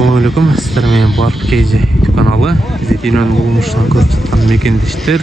Assalamualaikum, sizlar men Barp KJ kanалы. Zetinön bulmuştan көріп жатқан мекендештер,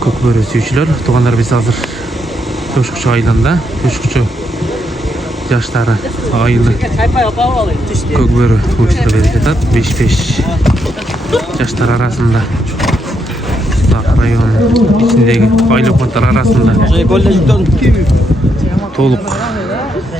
көкбөрі сүйшілер. Туғандар біз азыр Көшкүчү айылында, Көшкүчү жаштары айылы көкбөрі өтіп беріп жатат. 5-5 жаштар арасында районның ішіндегі айлы фондтар арасында толық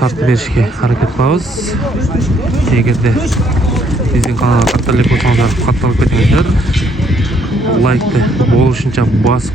тартып беришке харакет кылабыз. Эгерде биздин каналга катталып болсоңуздар, катталып кетиңиздер. Лайкты болушунча басып,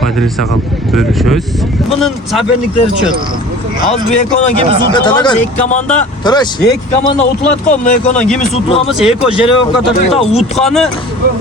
пайдаланса калып бөлүшөбүз. Bunun haberlikleri çok. Az bu ekonon gemisi utulamaz. Ek komanda utulat kom. Bu ekonon gemisi utulamaz. Eko Jerevka tarafta utkanı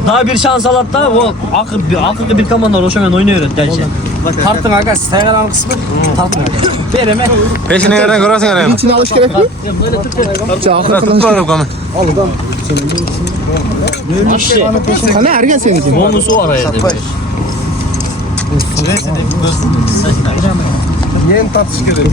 daha bir şans alat da o akıllı bir komanda Roşamen oynuyor derece. Tartın aga, sayılan kısmı tartın aga. Vereme. Peşine yerden görürsün yani. İçine alış gerek mi? Tutmadım kamen. Al da. Kana ergen seninki. Bonusu var araya. Yeni tartış gerek.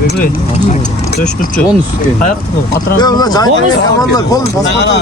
Köşkürtçü. Bonus. Hayat mı? Atran.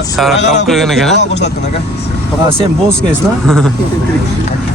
Sara kalk kırgını gene. Ha sen bonus gelsin ha.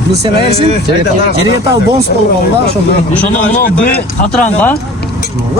Bu sen ayırsın. Geriye tal bonus bol valla. Şunu bunu bir katranга.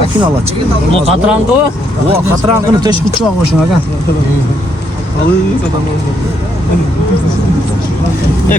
Akin alacak. Bu katranга o. O katrangını teşkutçuğa koşun aga.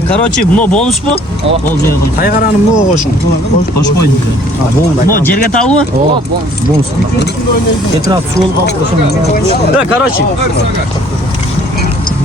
Короче, bu bonus mu? Taygaranım ne o koşun? Hoş boyun. Bu cerge talı mı? O bonus. Etraf su ol kalk. Короче.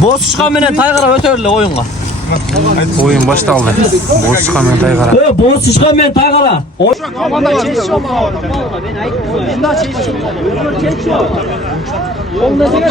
Boz çıkan menen Taygara ötörle oyunga. Oyun baştaldı. Boz çıkan men Taygara. Boz çıkan men Taygara.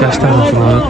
Жаштар ушулар.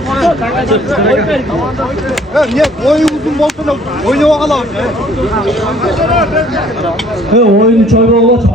Niye oyun uzun bolsun da oynuyor kalalım. Oyunu çoyma olacak.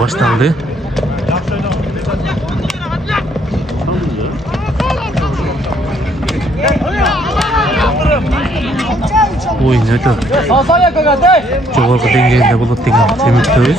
Başlandı. Oyun öte жогорку деңгээлде болот деген үмүттөбүз.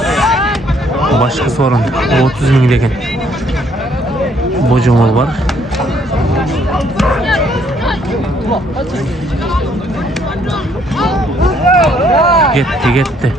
Башкы сорун 30 000 деген божомол бар. Кетти.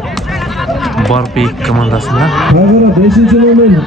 Barp komandasında. Taygara 5. номер.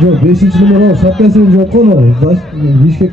Yok 5. номер o. Şapkasını yok onu. Bişkek.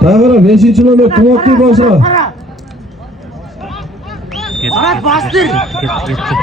Taygara 5. номер Tumaklı başla. Bırak bastır. Gitti.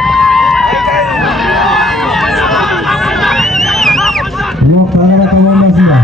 Yok Taygara komandasında.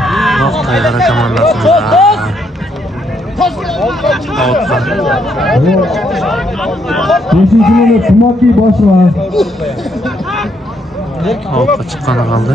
Taygara komandasında. Out'tan. 5. номер Tumaklı başla. Out'a çıkanı kaldı.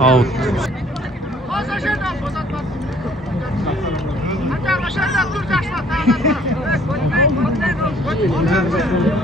Out.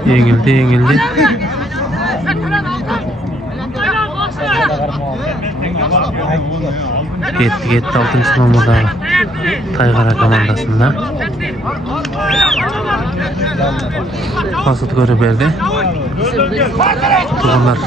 Yengildi. Gitti 6. numaralı Taygara komandasında. Pasıt görüp berdi. Tuğanlar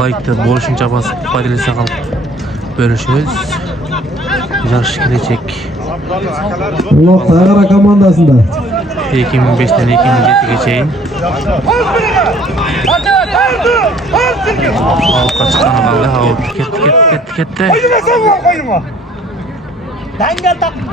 like'ты болушунча басып, пайдаланса калып бөлүшөбүз. Жаш келечек. Ulak Taygara komandasında. 2005'ten 2007'ye çeyin. Out'a çıkanı kaldı. Out ketти.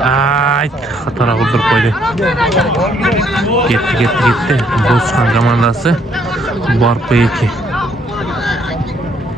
Ay, xatara qoldirib qo'ydi. Ketdi. Bosqan komandasi Barp 2.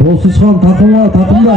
Bolsuzxon takımda.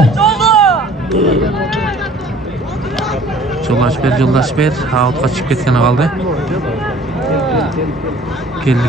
Yoldaş ver. Out'a çıkıp ketken kaldı. Geldi.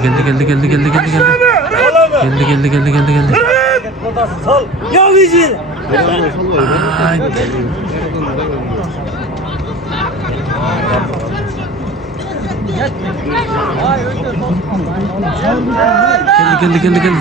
Sal. Yok işin. Geldi.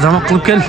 Zamak kılıp gel.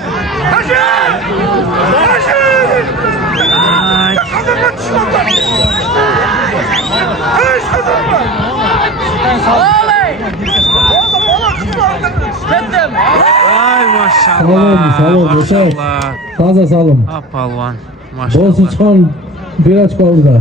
Ay maşallah. Sağlam, yeter. Maşallah. Taze sağlam. Apalvan. Boz Maşallah. uçkan bir aç kaldı da.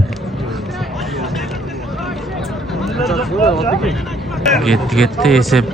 Gitti esep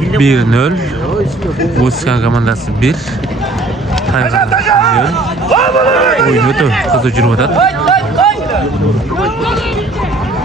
1-0. Boskan komandası 1. Taygan 0. Oynuyordu. Kızı cürbadat.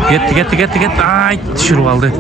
Gitti. Ay düşürüp aldı.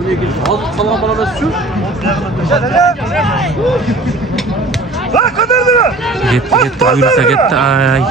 Gitti. Yürüse gitti. Ay.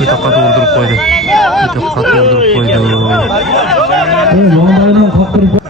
Bir dakika doldurup koydu. Mandayla kaptırıp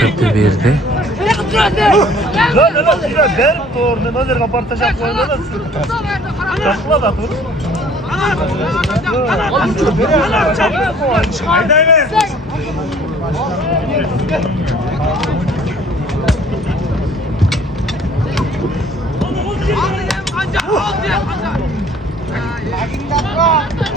İspatı verdi.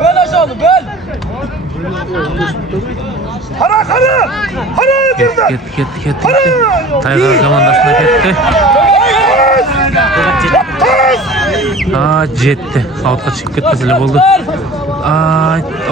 Böl aşağı onu böl. Gitti. Taygan komandasına gitti. Aa jetti. Out'a çıkıp gitmesiyle oldu.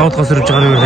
Out'a sürüp çıkarıyordu.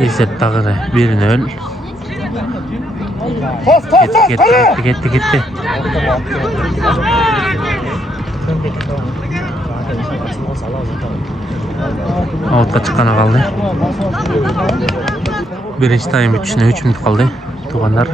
Esep tağırı 1-0. Gitti. Out'a çıkana kaldı. Birinci time 3 minut kaldı. Tuğanlar.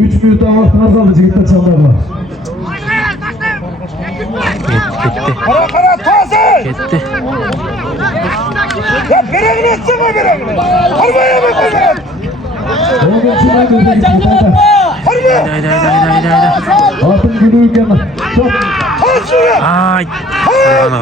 Üç minut daha vakti azaldı. Cigit'te çalarlar. Gitti. Haydi. Altın günü ülkeme. Çok. Ay. Salganı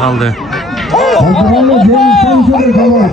kaldı. Hazırlanma Zeynep sen söyle tamam.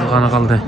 Salganı kaldı.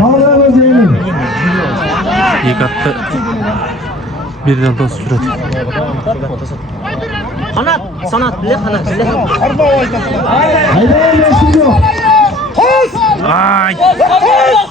Hazırlanma Zeynep. İlk attı. Birden dost sürat. Sanat bile. Haydi yaşım yok. Ay.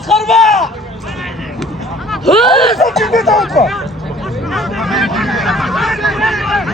Karma.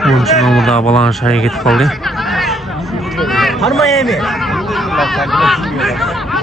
Onun için omurda balan aşağıya gidip kaldı. Karma yemi.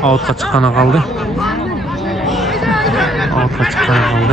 Out'a çıkana kaldı. Geldi.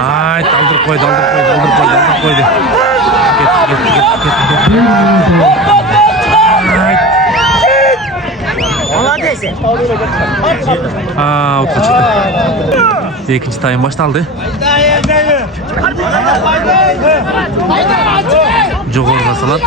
Ay daldır koydu. Gitti. Out'a çıktı. İkinci time başlandı. Jogor'da salat.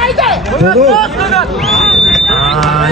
Ay.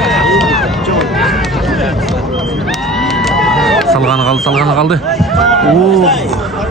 Salganı kaldı.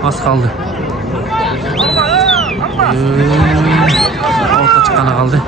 Az kaldı. Out'a çıkana kaldı.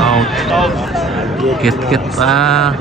Out. Git.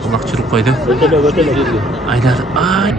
Kulak çürük koydu. Aylar. Ay.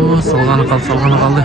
Oo, salg'ani qoldi.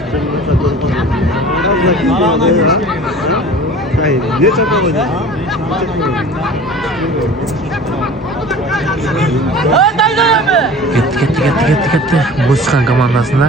Ketdi. Bo'skan komandasida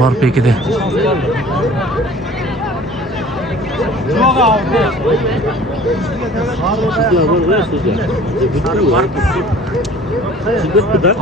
bor pekida.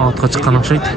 Ortga chiqqan o'xshaydi.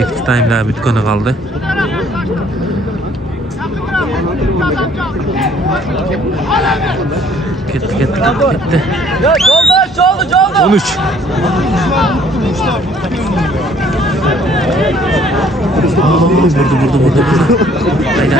Ikki taymlar bitgani qoldi. Ketdi. Yolda. 13. Vurdu. Haydi.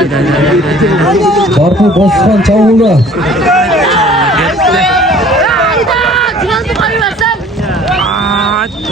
Barkı Boskan çavulda.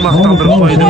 Maqtaldırib qo'ydi.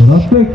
Muratbek.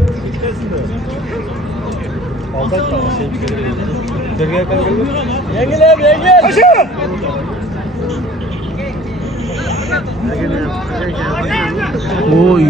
Oy.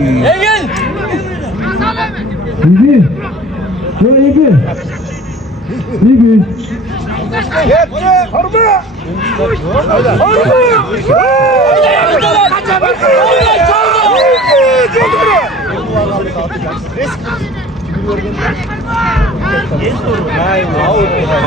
İyi. Şöyle iyi. İyi.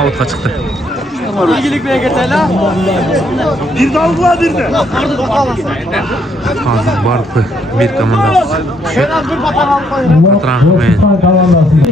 Outga chiqdi. İlgilik bereketlerle. Bir dalga bir de. Hozir Barpi bir komandasi.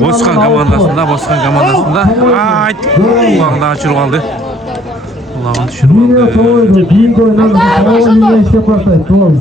Boskan komandasida qulog'ini ochirib oldi. Qulog'ini tushirib oldi. Büyük oynadı. Tamam işte başlayın. Tamam.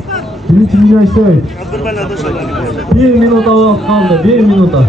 Birinci video işte. 1 minuta kaldı. 1 minuta.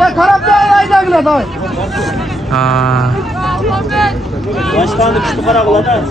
Ya karabda ayda da. Başkanlık üstü para bulada.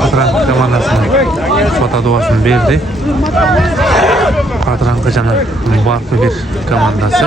Qatran komandasini sota duosini berdi. Qatran jana Barpi bir komandasi.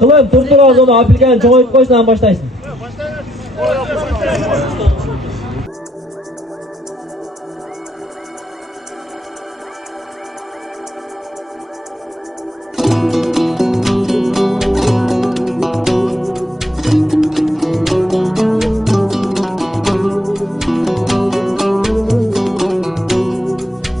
Kılın turtur ağzını apilgen çoğuyup koysan başlaysın.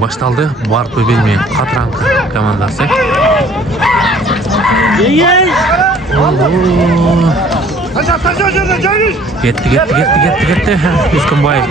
Baştaldı. Barpi bilmeyen Qatran komandasi. Ketdi. Uskunboyev.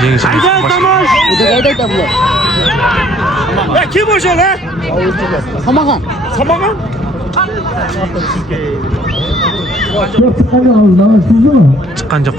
Jengishimiz boshlandi. Ya kim o şey lan? Samagan. Çok çıkan ağzından sizi mi? Chiqqan joq.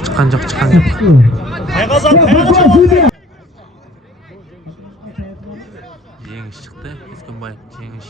Jengish chiqdi. Uskunboyev jengish.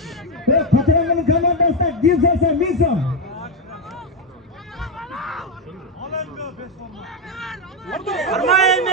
Qatranning komandasida Dilsosa Miso. Armayın.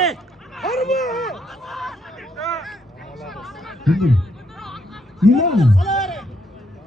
İmam.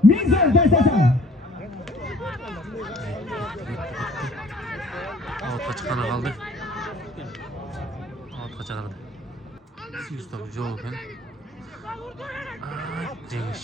Miso Dilsosa. Outga chiqqani qoldi. Outqa çağırdı. Sistem yok ekan. Demiş.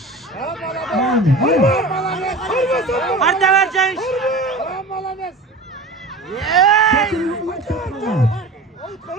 Arda vereceğiz.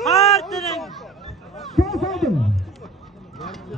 Artının.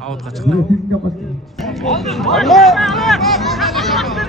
Outqa çıktı.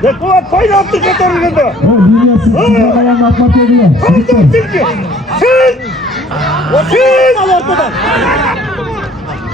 Bekle koyun attık yeterliğinde. Siz al ortadan.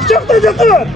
Çıktı çıktı.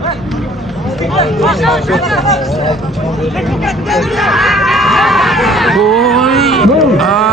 Oy!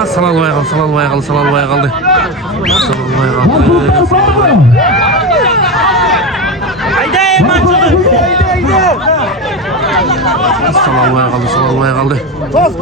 Salalbay qaldı. Salalbay qaldı. Haydi maçını. Salalbay qaldı. Toz.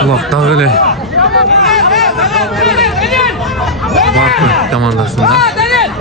Kulaktan öyle. Barkı komandasında.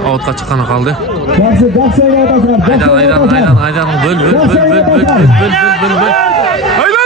Outqa çıkanı kaldı. Aydan. Böl. Aydan!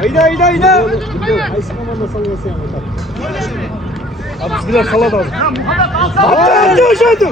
Haydi. Abi biraz salat abi. Hadi.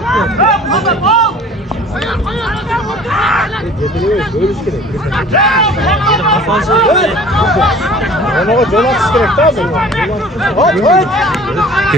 Ona jonak iskerek tabi.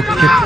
Gitti.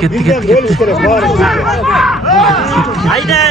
Haydi.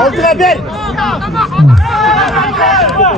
Altına bir.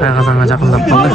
Kazanğa жақындап қалды.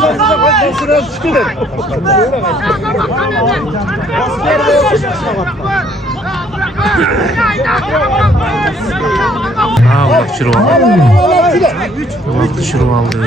Ulaq düşürüp aldı.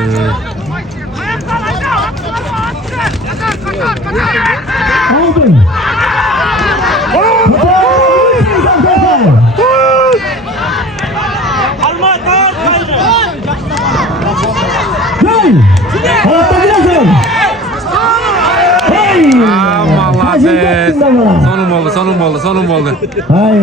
Sonum oldu. Ay.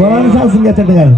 Babanı salsın getirdiler.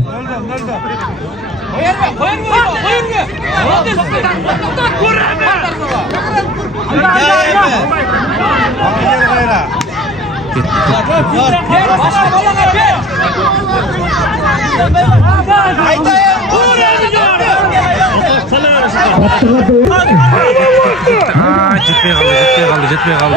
Jetmey kaldı.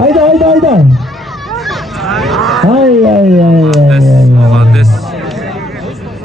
Haydi. Ay. Молодец.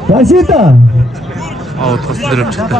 Rasita. Outqa sürdürüp çıktı.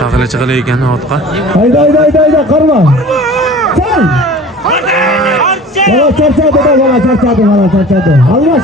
Tağıla çıkılı ekan outqa. Haydi karma. Sen. Bana çarçadı. Almaz.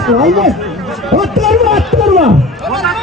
Attırma.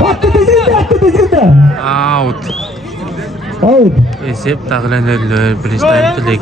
Attı dizildi. Out. Out. Esep tağılan öldü. Birinci time tilek.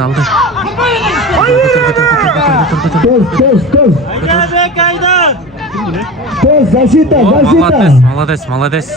Aldı. Göz. Göz, Rasita. Молодец.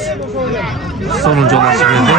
Sonuncu olaşı geldi.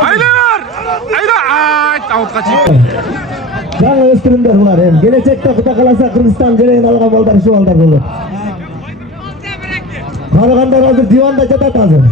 Haydi! Outqa çıktı. Жаңа өстүрүмдөр булар эми. Келечекте Кудай кааласа Кыргызстан жерегин алган балдар ушу балдар болот. Калгандар азыр диванда жатат азыр.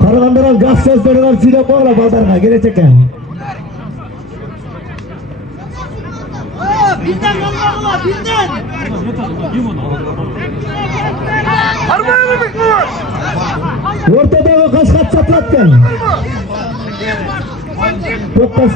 Калгандар газ сөздөрүн сүйлөп койгула балдарга келечекке. Birden yolladılar, birden. Ortadagi Qashqat satlatgan. To'qqiz.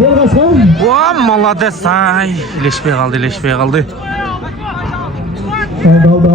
Yer Qashqat. Молодец. Ay, ilişmey kaldı.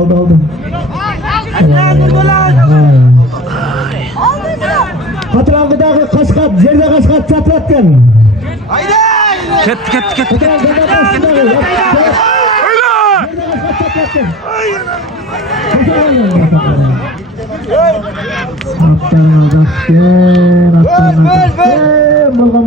Aldı. Qatırangıdagi Qashqat, yerda Qashqat satlatgan. Haydi! Ketdi.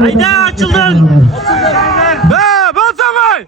Haydi açıldın. Basamay.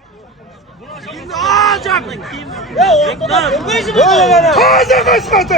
Taze kısmetı.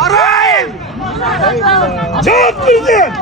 Arayın. Cevap verin.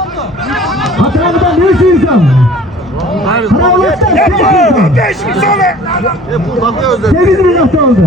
Hatıramdan ne istiyorsun? Yapma. 5 mi sonra? 8 bin nasıl oldu?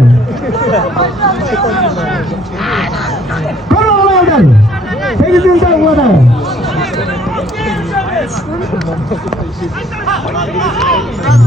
Kara olaylar. 8 binden bu kadar.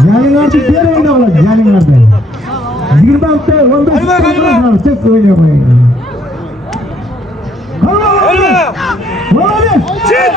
Yani artık diğer oyunda olacak. Yani artık. 20 hafta 15 hafta çok oynamayın. Kara olaylar. Olaylar. Çit.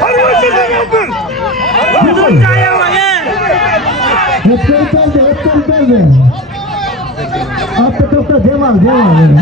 Harmasını yapın. Hep geldi. Atla topla devam. Haydi.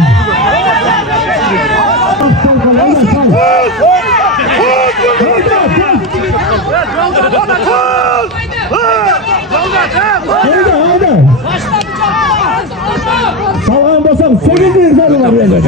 Sağlam basam 8 bin insanı var ya.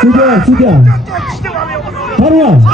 Gidiyor. Parma.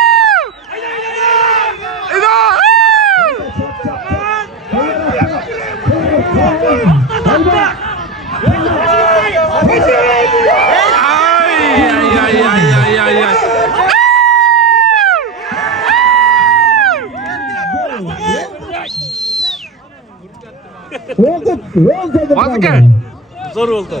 Zor oldu.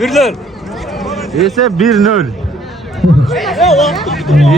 Birler. Ise 1-0.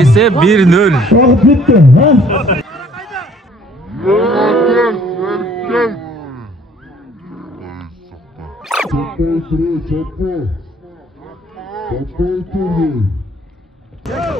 Ise 1-0. Vakit bitti. Ha?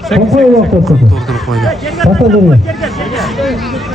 Kapıyı yok tuttu. Durdurup koydu. Kapı duruyor.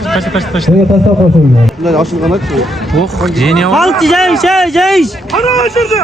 Kaç. Şuraya tasa koysun. Oh, Genial. Halt Ceyiş. Harma açıldı.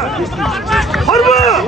Harma.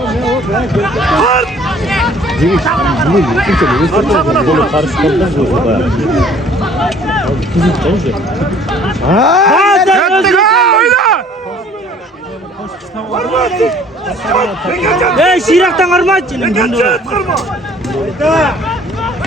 Şiraktan harma aç.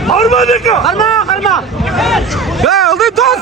Harma deka. Harma. Ya, Ildın toz.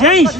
Ceyiş.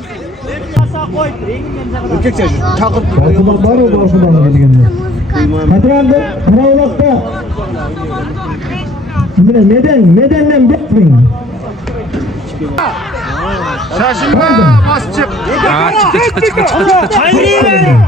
Korkudan var ya korkudan geldiğinde. Hatırandır. Karaoğlak'ta. Nedenden bekleyin. Şaşırma. Bas çık. Aa,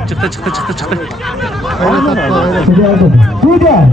çıktı. Çıktı. Kuda.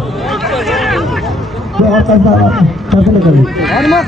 Bu arkasında kasını kalıyor. Harma.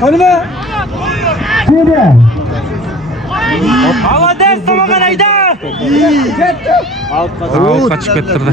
Kuda. Hava ders samagan ayda. Aa, kaçıp ettirdi.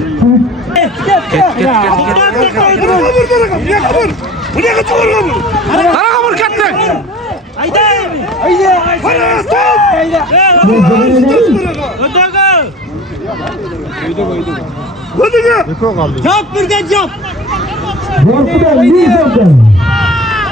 Ket. Bu ne kadar var? Tarağa vur ketdi. Haydi. Para stop. Yok birden yok. Korkudan yiyeceksin.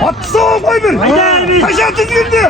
Attı soğuk koy bir. Haydi. Taş atı girdi.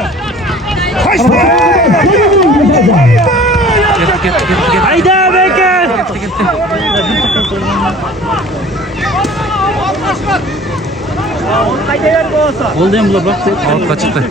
Kaçtı. Ket. Haydi Bekir. Oldu hem bula bak. Altına çıktı.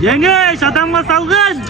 Yengeç adamla salgın.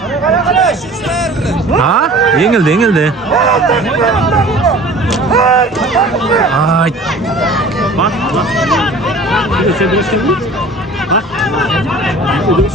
Ha? Yengildi. Ay. Bak.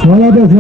Saladas.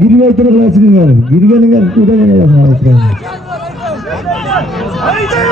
Giriyor dururlar sizin. Girgenin udana yazma.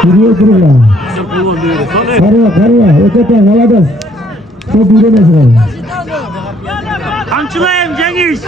Giriyor dururlar. Karma. Öteten saladas. Çok yürümesin. Kamçılayım Cengiz.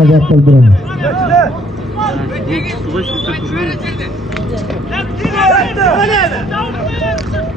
Azat kaldırın.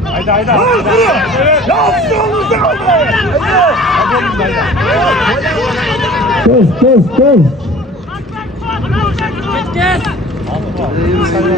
Haydi haydi. Ya aslında kaldı. Kes.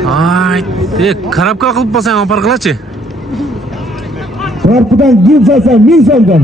Ay, karabka qilib qolsang, opar qilachi. Korkudan gir salsan, min so'mdan.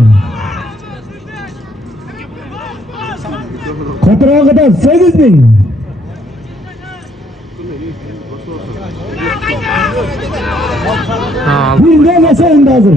Qotirog'idan 8 ming. Ha, Bundan yasayın hazır.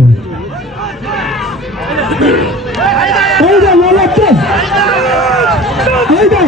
Hayda, malatta. Hayda.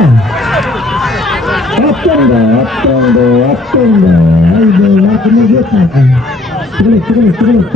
Attın da. Hayda, yakınız yetmedi. Çıkılık. Çıkılık.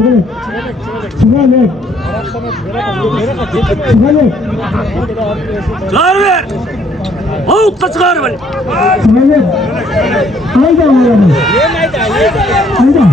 Çıkar ver. Avukta çıkar ver. Çıkılık. Hayda oğlum. Hayda.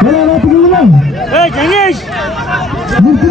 Helal atın lan. Hey Cengiz. Mutlu.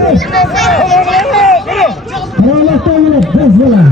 Allah'tan yine pes falan.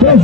Pes.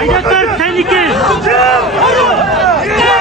Ayaklar tehlike.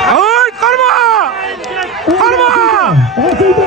Ay, qarma! Atıldı.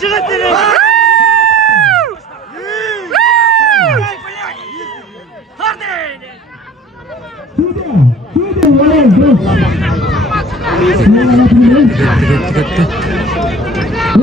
Çıkın seni.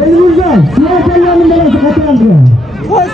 Elimizden, sıra kollarının belası kapandı. Koş!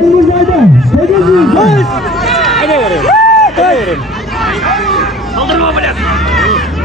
Elimizden, 800 koş! Kaldırma bile.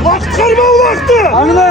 Vakti karma vakti. Karma.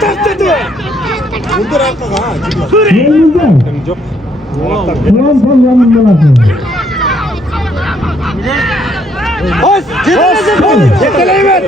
Taktırdı. Elimizden. Sıra kollarının belası. Koş. Çeteleyiver.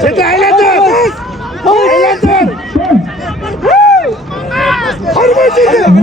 Çete eğlendir. Eğlendir. Karma çete.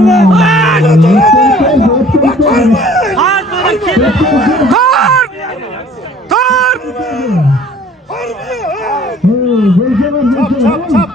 Çap.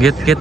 Get.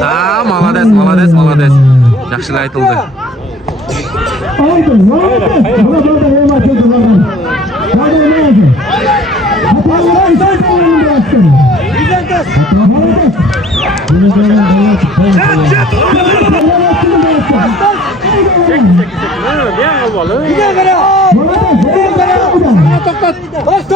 Ha, malades. Yaxshi aytildi.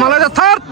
Malades. Tart.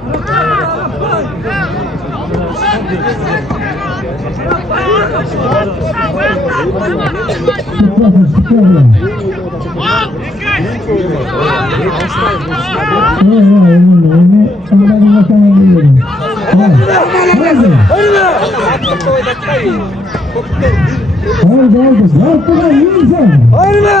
Hayda.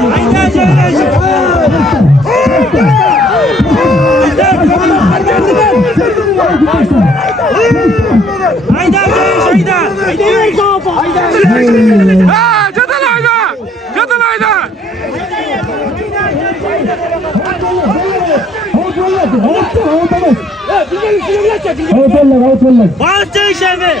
Bağırtın işlerini.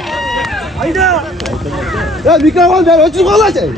Hayda. Ya mikrofon ver, açık ol sen.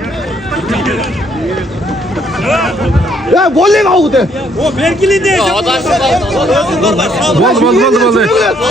Ya golle kaldı. O belgili de. Boldu.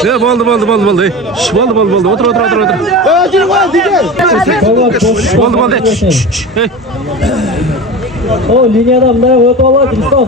Ya boldu. Şş, boldu. Otur. Ya açık ol diyeceğim. Boldu. Şş. Hey. O linyadan bunlara öte ola Rustam.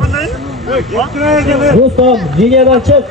Rustam linyadan çık.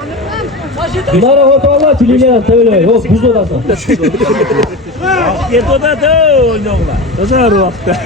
Bunlara öte ola linyadan söyle. Yok buz odası. Yet odada oynayalım. Nasıl vakti?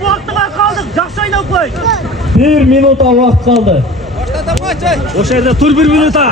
Bu vaktiga kaldık. Жақсы oynayıp koy. 1 minuta vakt kaldı. O şerde tur 1 minuta.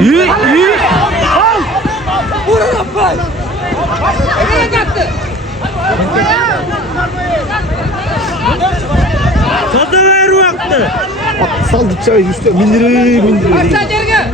İyi. Tadı ver vakti. Saldık çayı üstüne mindir. Aşağı gel.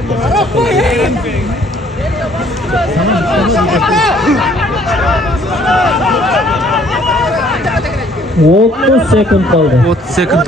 30 sekund kaldı. 30 sekund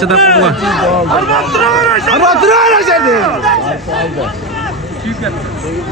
çadap bola. Arma durar aşağıda.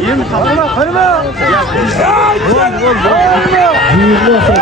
Yem kapına karma. 20 sekund.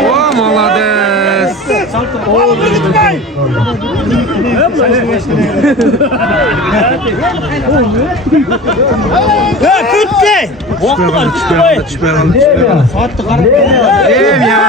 O молодец. Düşmeye kaldı. Dem ya.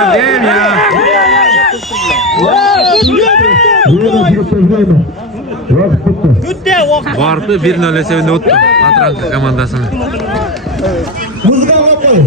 Varpı 1-0 sevindi ottu. Atranka komandasını.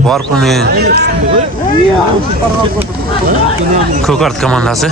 Varpı men. Kokart komandası.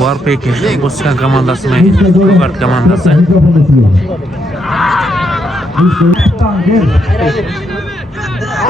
Varpı eki. Boskan komandası men. Kokart komandası.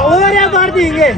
Oraya var diye.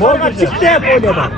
Bol çıktı hep oynadı.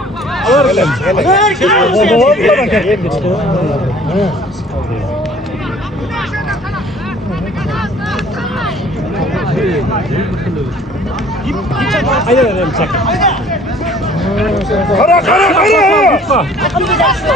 Kara.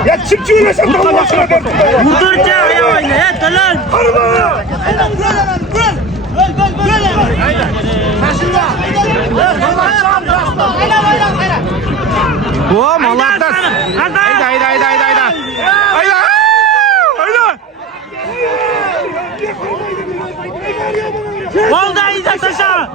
Ya çıkçı sen Allah sana ver. Vurdurca ya oyna ya talal. Arma. O молодец. Hayda. Oldu iyice taşa.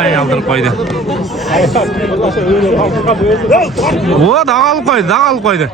Ay aldırıp koydu. O dağılıp koydu.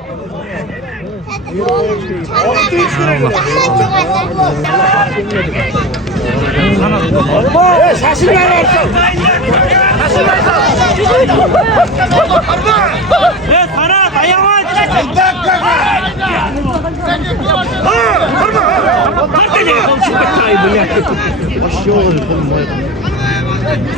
Sana ayağıma.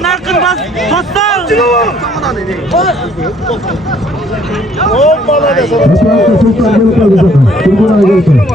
Nakılmaz. Tostal.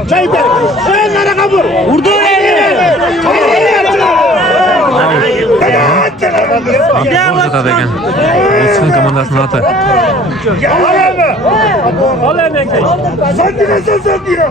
Çay ver. Sen kabur. Vurdu elini. Ortada ekan. Boskan komandasının atı. Al hemen geç. Sen dile.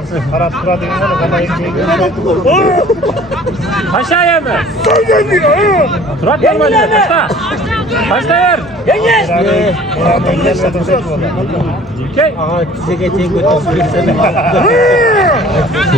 Aşağıya mı? Sen dile. Turat yapma. Başla. Başla yer.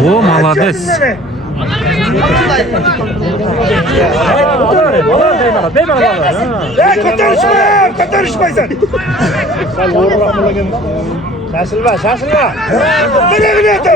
O молодец. Kotarışma sen. Şaşılma. Bile bile et.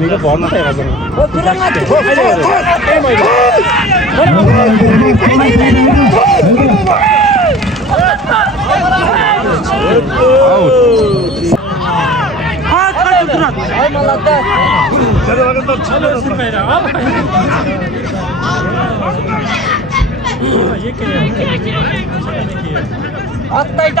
Atlaydı.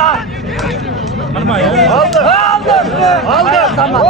Aldı. Tamam.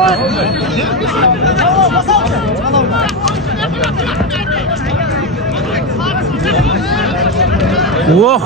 Oh!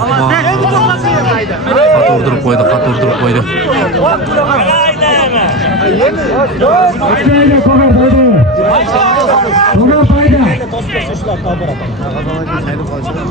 Kat vurdurup koydu. Haydi Konar fayda.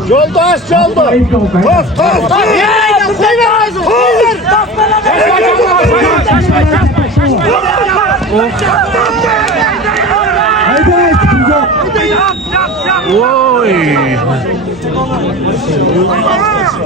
Yoldaş. Kos. Oy!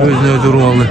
Özüne özü ruhalı.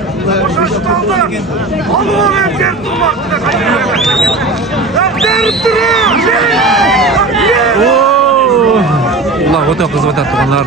Allah o da kızmet attı onlar.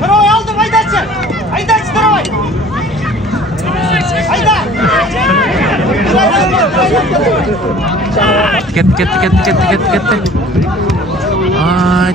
Давай, Алда, айдачы, давай! Айда! Ketdi. Ay.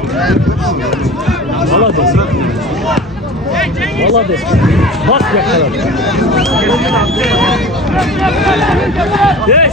Молодец. Bas yakaladı.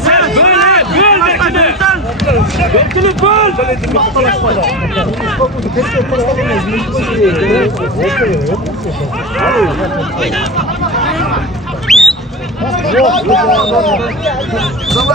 Sen böl Bekini böl.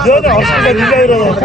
Böyle aslında güzel olur.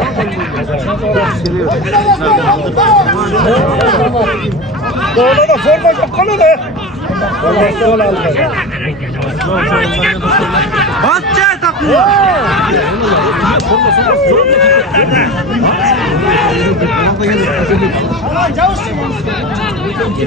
Doğru da forma yok konu da. Gol aldı. Batça takıyor.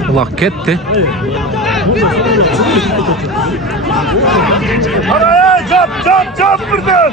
Allah ketdi. Araya çap buradan.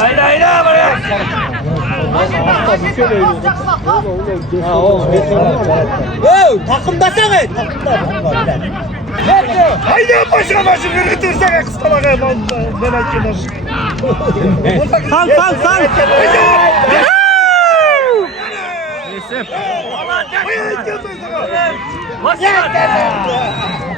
Hayda buraya. Takımdasana. Haydi başa yürütürsene kıskalaka ben açayım. Sal. Esef.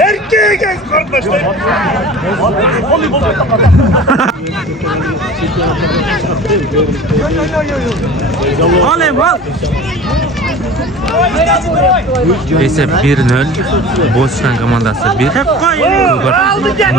Erkeğe gel kardeşler. Al. Esef 1-0. Bostan komandası 1. Kubar 0.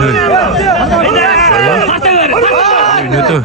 Ünötü.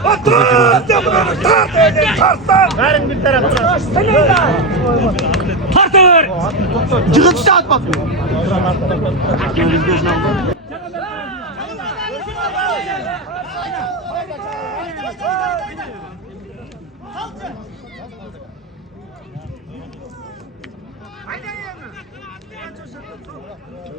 Verin bir taraftan. Tartır. Cıgıtı at bak.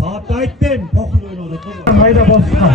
Saatte ayttem, tokul oynadı. Hayda boşkan.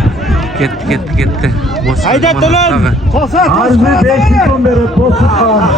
Gitti. Boz Hayda komanda lan. tagı. Arzu 5 yıldan beri boşkan.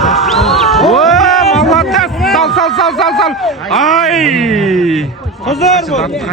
Allah tez. Sal. Ay. Hazır mı? Attı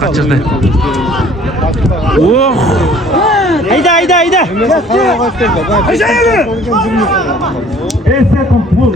kaçırdı. Oh. Hayda. Esekon pul.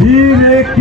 1, 2,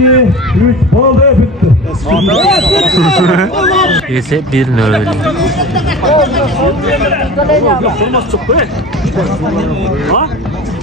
3 oldu bitti. Ese 1-0.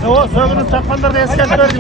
O sövünün takmanları da eskiden verdim.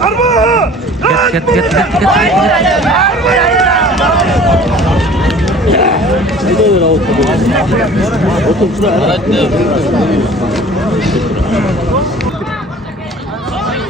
Karma! Git.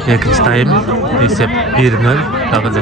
İkinci time esep 1-0 tagıda.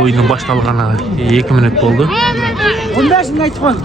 Oyunun baştalğana 2 minut boldu. 15 minut aytqan.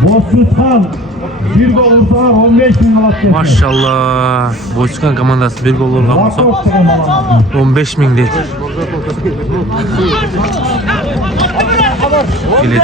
Boşkan 1 gol vursalar 15 bin manat geçer. Maşallah. Boşkan komandası 1 gol urgan bolsa 15 ming deydi. Geledi.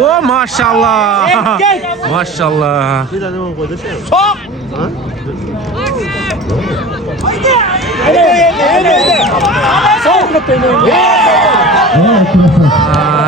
Oh maşallah. Maşallah.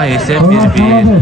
Esep 1-1.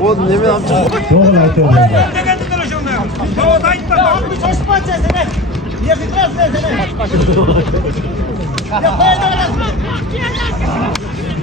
Doğru aytıyorum.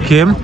Kim?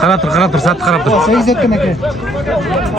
Karatır, sat karatır. 8 etken eke.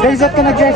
8 etken eke.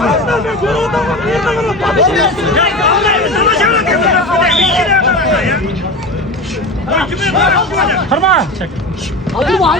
Aldırma.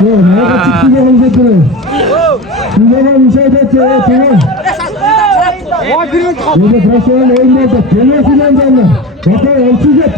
Nerede çıktı gelince durun. Sizlere müsaade et ya, tamam. Burada personel eğilmeyecek. Gelmesinler canlı. Bakay, alçız et.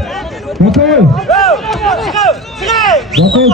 Bakay,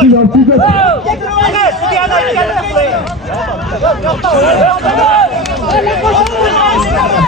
siz alçız et.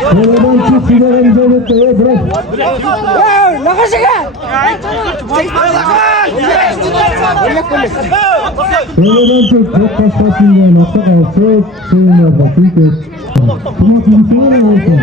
Oradan çık, sigara müsaade et ya, bırak. Oradan çık, çok kaçmasın ya, nokta kal, çok sığınlarda, çünkü. Bunu kimseye ne olsun?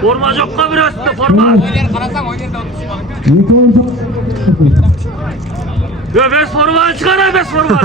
Forma yok da biraz da forma. İlk oyuncu. Bes forma çıkar bes forma.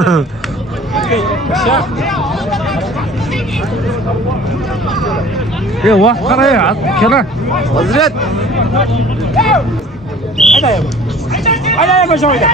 Vah karaya kenar. Hazret. Haydi başa oyna.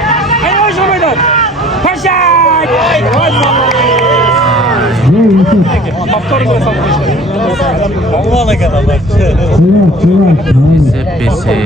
Paşa! Ne Yusuf? Allah'ına kadar bak. Esep.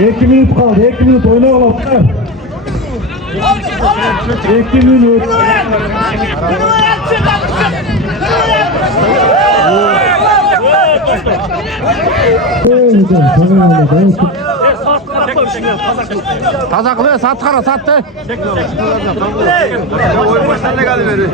İki minut kaldı. 2 minut oyna oğlum. 2 minut. Tazaklı sat kara sattı. Oyun başlarına geldi beri.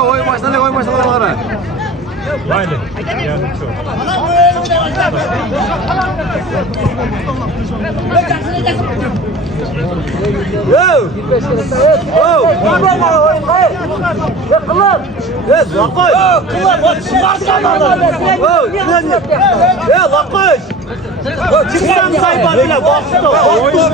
Oyun başlarına.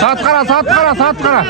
Saat qara, saat qara, saat qara.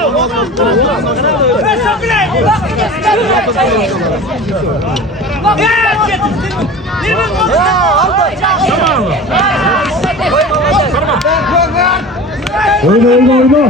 Oyna oyna oyna.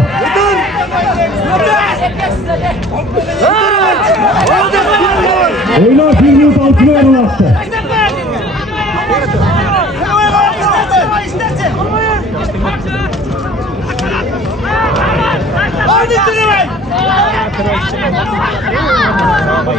Oyna 1 minut altına yarılattı.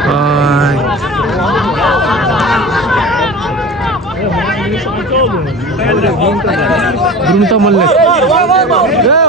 Ay. Durun tamamlayın.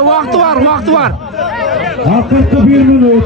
Vakti var, vakti var. Hakikaten 1 minut.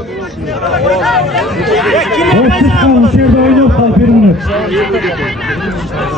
Boşluk kalmış yerde oynarsa 1 minut.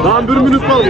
Lan 1 minut kaldı.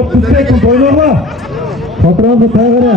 30 sekund oynama. Katranı tağıra.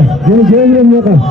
Gelin yakın.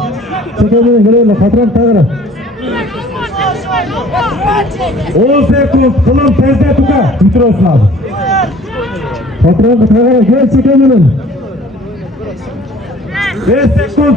Çekebilin gelin katran tağıra. 10 sekund kılın tezde tuka. Bitirosun abi. Katranı tağıra gel çekebilin. 5 sekund.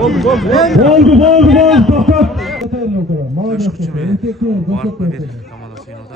Oldu. Tokat. Var mı bir komandası yanında?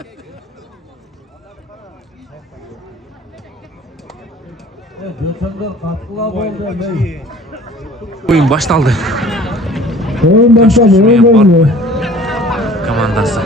Oyun başlandı. Oyun başladı. Komandası.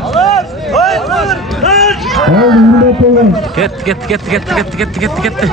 Gitti.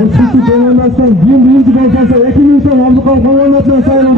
Eski komandansan birinci komandansan 2 gün sonra Abdülkadir komandansan sayılır.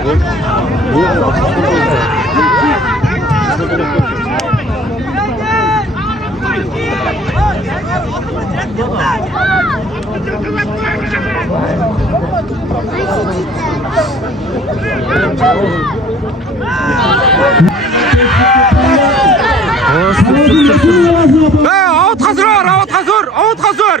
Out hazır.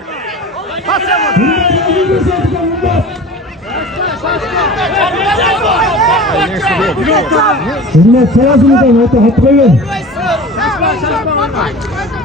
Bunlar sırasından hatta koyun.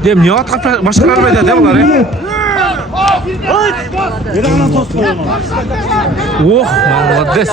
Dem niye at başkaları böyle de bunlar ya? Oh, malades.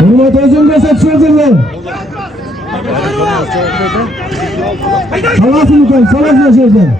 Hürmet özümde seçiyordun lan. Salasını şeyden.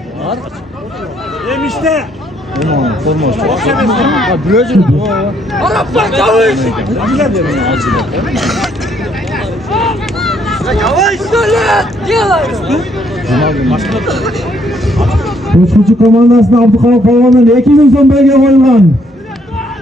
Yemişte. Koşkucu komandasına Abdülkadir Komandan 2 gün sonra belge koyulan.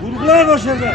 Vurgular başarıda.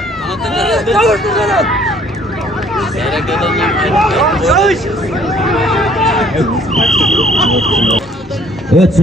Evet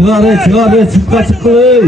çıkar çıktı.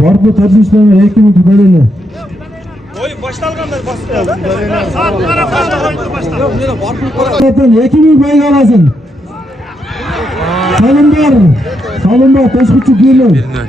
Var mı tartışmalar 2 gün belirli. Oyun baştalganlar bastı. Saat tarafında oyun başladı. Zaten 2 gün belge alasın. Salın var 5,5 milyon. Birini.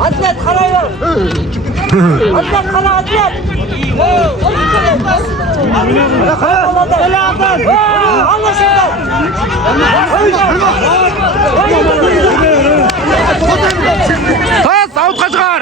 Atlet karar. Atlet karar atlet. Anlaşıldı. Tas out kaçar.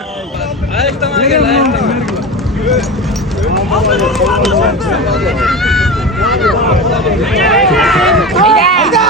Hayda.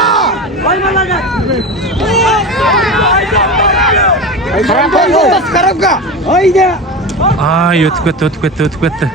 Hayda. Haydi. Ay ötüp etti.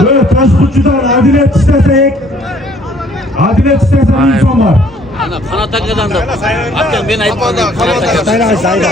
Evet, Taşputçu'dan Adilet istesek. Adilet istesek bir son var. Kanata kazandı. Hatta ben ayıpmadım. Kanata kazandı.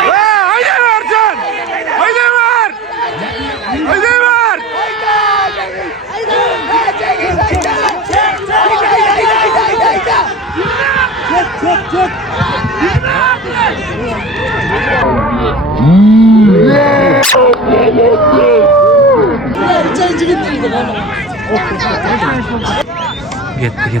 Gitti.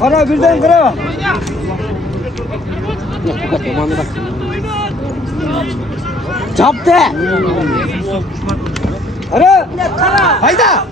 Kara birden kara. Çaptı. Kara. Hayda.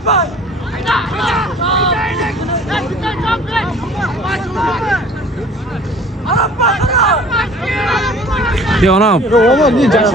Ya anam. Oğlum niye canım?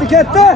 Gitti.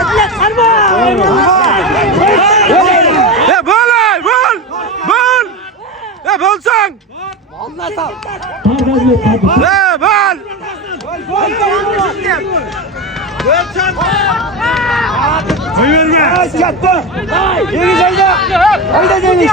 Atlet sarma. Ya bol! Ya bolsan! Ya bol! Çattı. Yeni geldi. Haydi Deniz.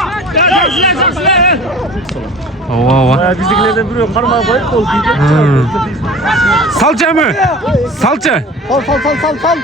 Ova. Bizdekilerden duruyor. Parmağı koyup oldu. Salça mı? Salça. Sal.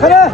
Kara.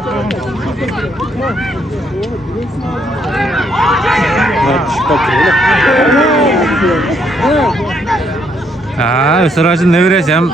Ha, ısıracın ne vereceğim?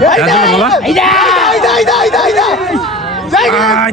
Yazılı mı lan? Hayda. Ay.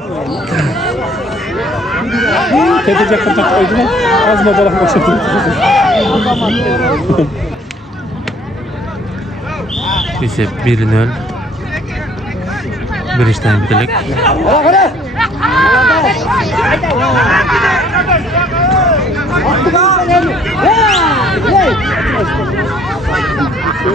Ketecek kaçak koydu mu? Ağzına balık başladı. Ise 1-0. Bir işten bitirlik. Kara.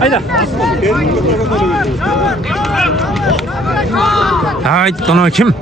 Hayda. Ay, Tono kim?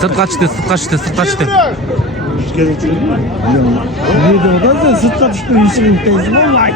Sırt kaçtı. Videoda sırt kapıştı işin teyze vallahi.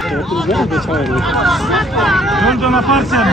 Döndün yaparsan.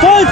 Koş.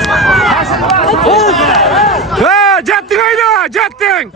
Ha, cattın hayda, cattın.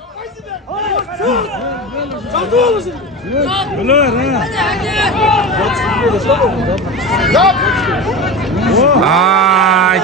Ay.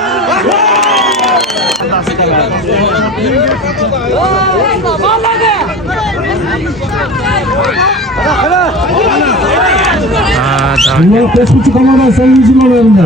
Bunlar Taşputçu Kamandan sayın yüzümalarında.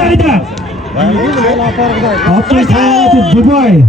Hayda. Atlet Hayati Dubai.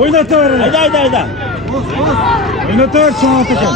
Oynatır. Hayda. Oynatır çoğu takım.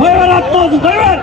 Hayvan atmaz. Hayvan.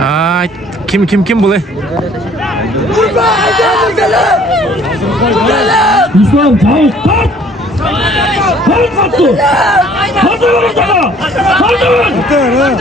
Ay, kim bu le? İslam çabuk kalk. Kalk kalktı. Hadi vurun sana. Hadi vurun.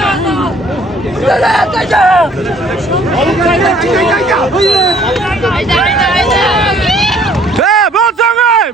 He,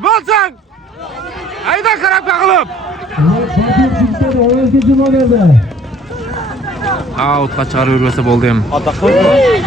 bolsan. Ayda karab kakılıp. Fatih çıktı da o özgecim o geldi. Outqa chiqarib yurmasa bo'ldi ham.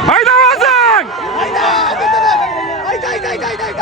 Hayda bolsan!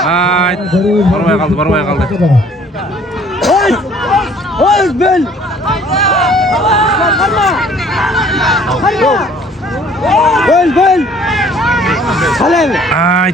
Ay, bormay qoldi. Oy bel. Bel. Kalem. Ay.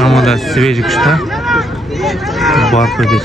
Ramada Svejik usta. Barpedir.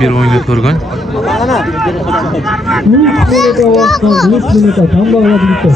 Bir oyunu ko'rgan. 3 minuta vaqt qoldi. 3 minuta tam bog'lab bitti.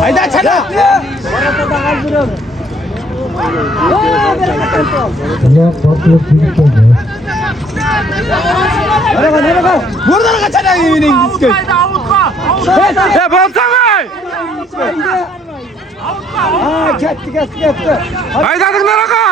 Hayda çana. Allah Fatih çıktı. Buradan kaçana yiyinin diski. He, bolsan ay! Ha gitti. Haydading naraqa?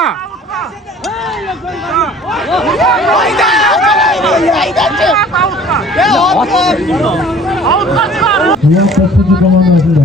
Dünya Kasıcı komandasında.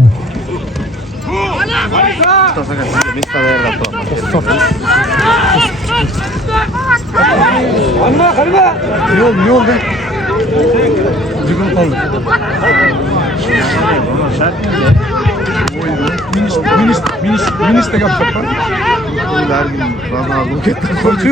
Ne oldu? Ministe yapacaklar. Koçu.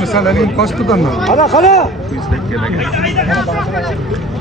Mesela benim kaçtıdan da.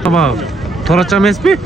Tamam. Toraç emasmi?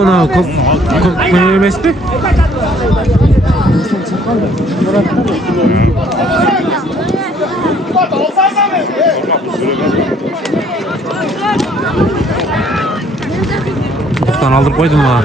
Ona ko'p emasmi? Ostan aldırıp koydum ha.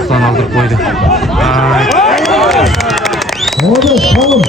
Ostan aldırıp koydu. Ay. Hadi kalın.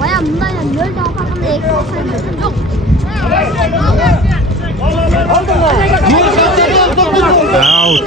Baya bundan yani böyle daha farkında eksik olsaydı yok. Out.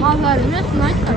Vallahi biliyorsun artık.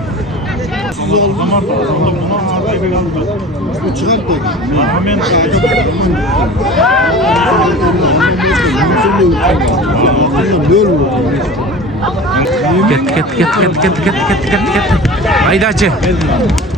Ket.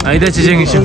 Aydachi jengishim.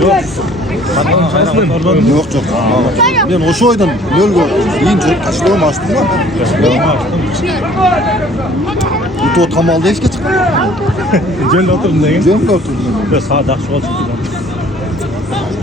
Yok. Ben o oydan nöl yiyin çok taşlıyorum açtım da. Bu da tam aldı eşke çıktı. Gölde oturdun değil mi? Gölde oturdum. Ve sağda şu çıktı.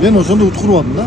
Ben o sonunda utkurmadım da.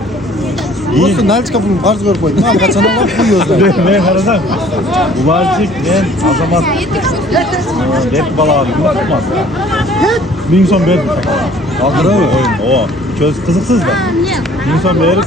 Olsun nalçı kapının karşı görüp koydum. Al kaçan Allah koyuyoruz da. Ne karadan? Ularcık ne? Azamat. Dep bala abi. Unutmaz. Bin son bir. Aldırıyor mu? O. Köz kızıksız da. Bin son bir.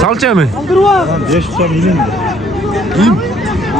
Salça mı? 500 son milin. Kim?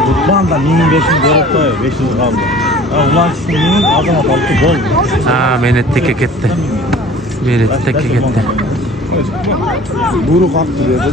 Tutman da minin 500 verip koyuyor. 500 kaldı. Ulan şu minin azamat altı bol. Ha, meni teke ketdi. Buruk aktı dedi.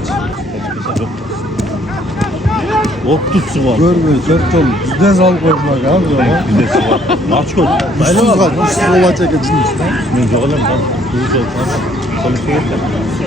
Ok tutsu var. Görmüyor, dört yol. Bizden sal koymak abi ya. Bilesi var. Aç koy. Üstsüz kaldı, üstsüz olacak için işte. Ben jokalım tam. Kuzu olsan. Konuşuyor ya.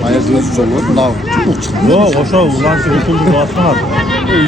Hayır diyorsun çok oldu. Daha çubuk çıktı. Yok oşa ulan şu usulü basman at.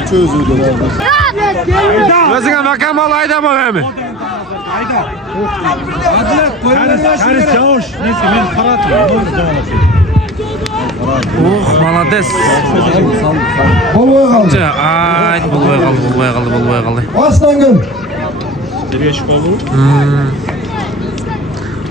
Üç özür dilerim. O'zingga makam ol ayda bo'lami? Karis çavuş. Neyse ben karatım. Молодец. Bolboy kaldı. Ay, bo'lmay qoldi. Aslan gül. Nereye çık olur?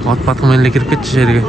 От баткым эле кирип кетчи жерге.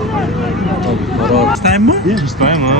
İsteyim mi? İsteyim ha.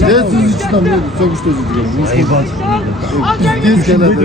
Ne siz içten ne söküştü diyor. Eyvah. Biz kenarda.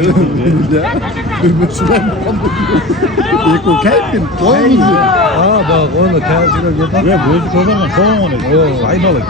Eko kayıpın. Koyun. Aa bak onu kağıtçılar yeter. Ya gözü koyma. Koyun onu. Aybalık.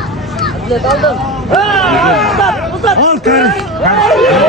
Al karış.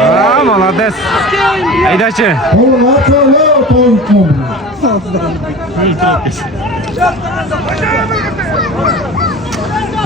Aa, молодец. Айдачы.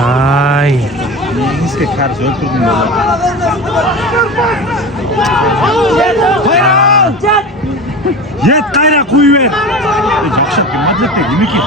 Ay. Neyse karış öldürdüm böyle. Yet kayra kuyu ver. Yakışık bir madlette değil mi ki?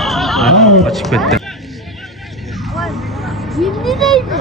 Açık bitti. Şimdi değil mi?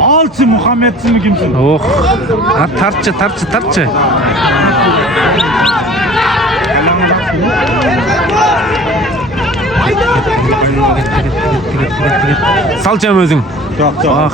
Alçı Muhammed'sin mi kimsin? Oh. Ha, tartçı. Salçam özün. Yok. Ah.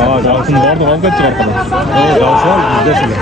Aa, Calsın vardı kavga edecek arkadan. Oo, Calsın var bizde şöyle.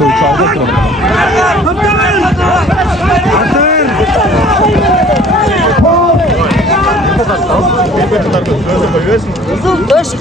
Bu uçağı da sıra.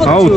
Out.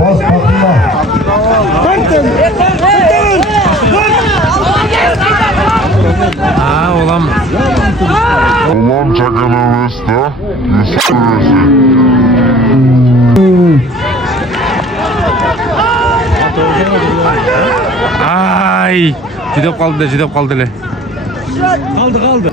Bas takımda. Aa, olamaz. Ulan çakılımız da üstümüzü. Ay. Jidep kaldı le. Kaldı.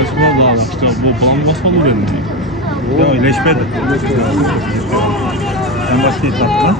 Bismillah işte bu balon basmalı benim. Ya iyileşmedi. Sen başka et lan.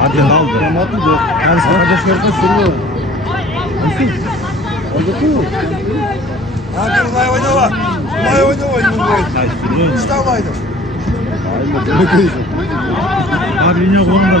Hadi daldı. Kardeş kardeşlerine soruyor. Abi yine kolunda bu.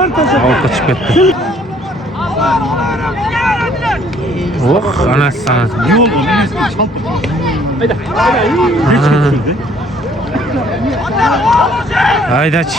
Out'a çıkıp gitti. Oh, anası. Ne oldu? Neyse çalpı. Hiç gitmedi. Aydaç.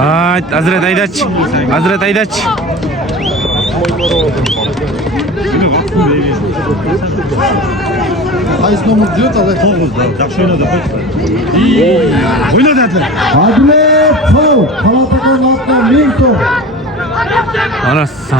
Ay, Hazret Aydaç. Şimdi baktım bebeğim. Kayıs nomuz diyor da. Toğuzda. Yakşı oynadı. İyi. Oyna dediler. Adilet sol. Kalatakın altına Milton. Anası.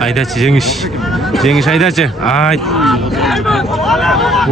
Aydaç Cengiz Aydaç'ı. Ay.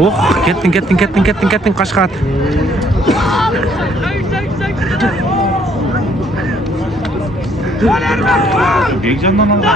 Oh, kettin kaçka at. Heyecandan aldı.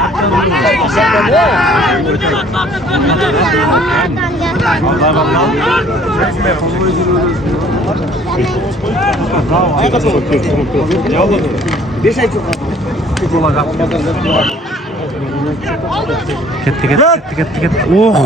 Ketти. Oh.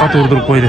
Kat vurdurup koydu.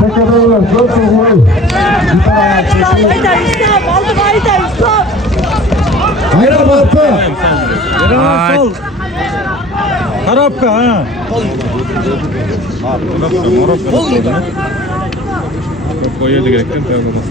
Tekrarlar. Dört gol. Bir tarafa çekiyor. Hayra baktı. Ay. Tarapka ha. Koyuyordu gerekten koyamaz.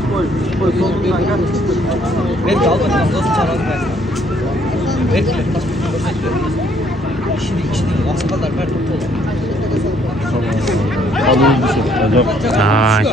Ay.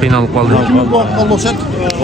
Kıynalıp kaldı. Bu Allah sen.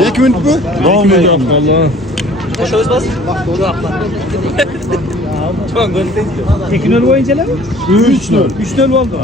2 minut mu? Ne olmuyor Allah. Teknol oyuncular mı? 3-0. 3-0 oldu.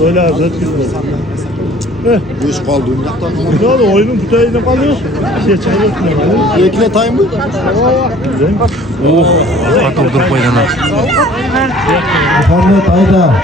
Böyle hazır kız. Bu iş kaldı. Ne oldu? Oyunun kutayına kalıyor. Ekle time mı? Oh, atıldır koydana. Muhammed Ayda.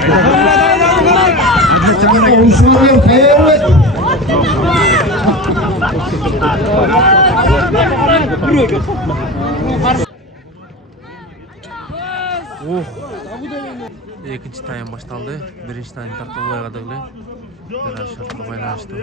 Uşuğun hayır. Ikinci taym başlandı. Birinci taym tartılmaya kadırlı. Biraz şartlı baylanıştı.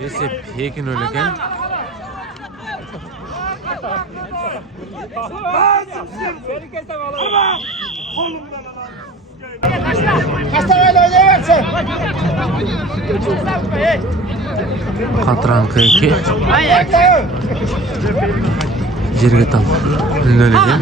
Esep hekin öyleken. Katrankı 2. Jergetal. Öyleken.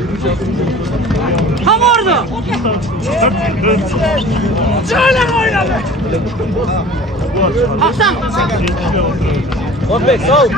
Tam orada. Şöyle oynadı. Hasan. Bek sağ ol.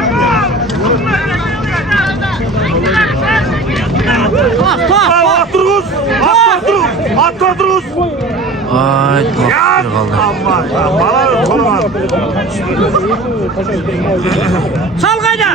Attırız. Ay, kaldı. Sal kayda.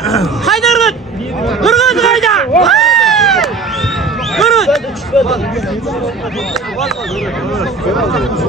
Kayda ırgıt. Irgıt kayda.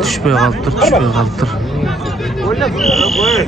Düşmeye kaldır.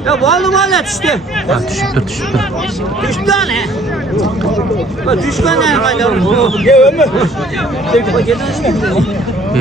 Ya bu oğlum hala düştü. Ha, düşüptür. Düştü ne? Bak düşmen ne kayda? Ya ölme.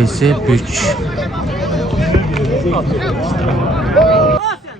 Esep 3.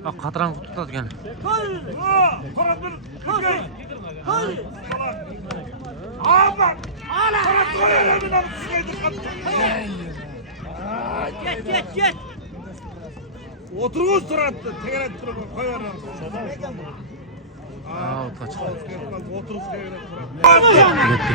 Bak katran kutuda gel. Geç. Oturuz suratlı. Tekrar koyarlar. Aa, kaç. Oturuz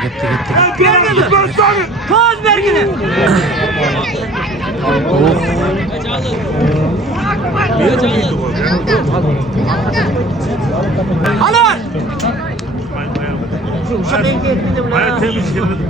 Gitti. Vermedi. Toz vergini. Alır. Hayat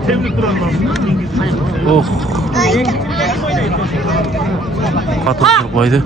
temiz duranlar. Oh. Katran koydu.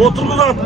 Oturuz at.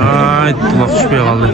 Ay, kulak düşmeye kaldı.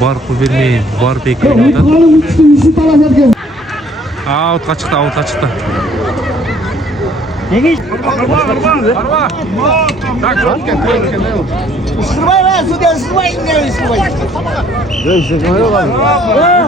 Var vermeyin, var bekliyorlar. Out kaçtı.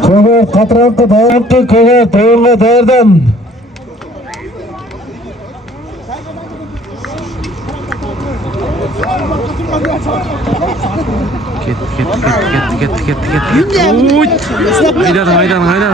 Köge katrankı dayanıklı köge toyunga derden. Get. Uy! Haydan.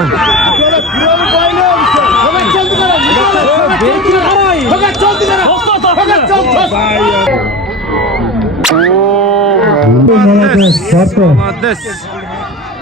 Молодец.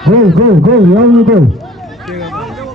Go. Yanlı go.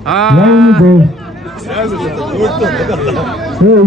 Yanlı go.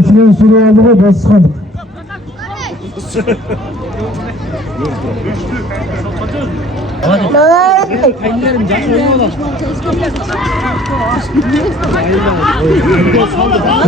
İçine sürü aldı ve basık aldık.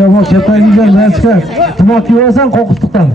Ya bu kepaylılar ne çıkar? Tumak yiyorsan kokuştuktan.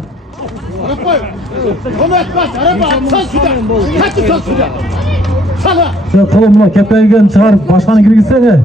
Ya kolum bu kepaylıgan çıkar başkanı gibi gitsene.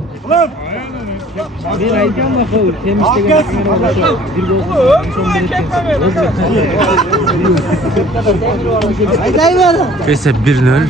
Ese 1-0.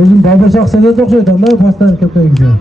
Özüm babacak sene çok şeyden da pastan kepaylıgan.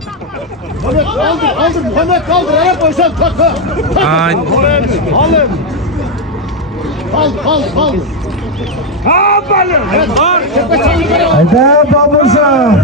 Muhammed kaldır, ara koysan kalk. Ay. Kal. Hayda babuşa.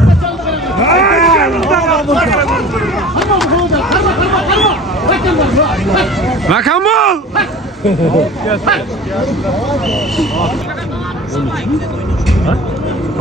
Bakan bul.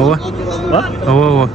Ova. Ova.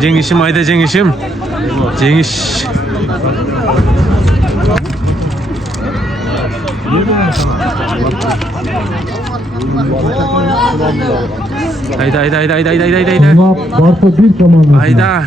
Cengişim, hayda Cengişim. Cengiş. Hayda. Barpa bir komanda. Hayda.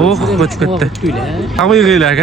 Oh, kötü. Ama yığıyla ha.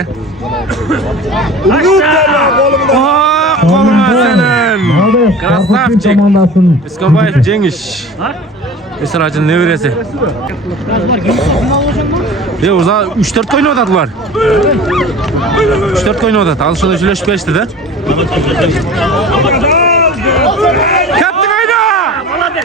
Oh, koluma senin. Krasavçik. Iskobayev Cengiş. Esracın nevresi. Ya uza 3-4 oyun odadılar. 3-4 oyun odadı. Alışılı üçleşip geçti de. Kaptın hayda.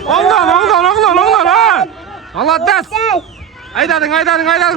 Oğlan ha. Allah des. Haydadın.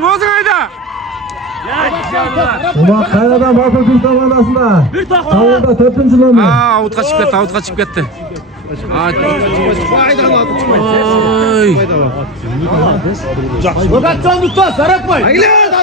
Bozun hayda. Ulan Kayra'dan Barpa bir komandasında. Savunda 4. numara. Avut kaçıp gitti. Ay. Bakatcan tutma, sarapmayın.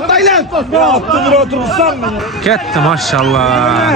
Taylan. Attın oturursan mı? Gitti maşallah.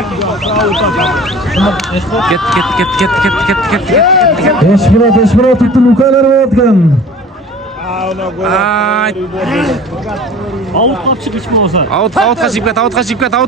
Get. Eşmira tuttu Lukaylar Vatkan. Ay. Avut kapçık hiç mi olsa? Avut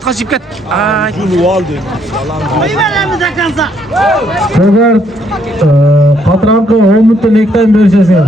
kaçıp git. Ay. Sefer Katrankı 10 minuttan ekten berişesin.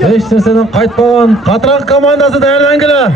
5 seseden kayıtmagan Katrank komandası değerlengili.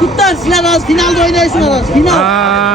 Kutlar sizler az finalde oynaysınlar az. Final.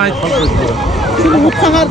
Ay. Şunu mutsalar.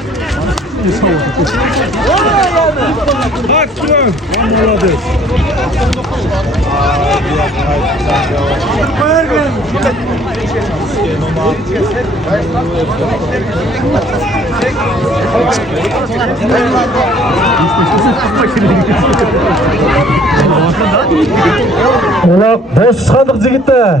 Ola boş çıkandık jigitler.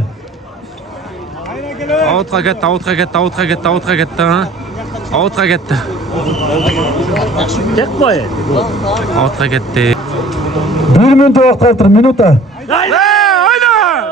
Avutga ketdi. Avutga ketdi. Tek boy. Avutga ketdi. 1 minut vaqt qoldi, minuta. Hayda!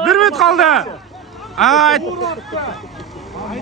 1 minut kaldı. Ay.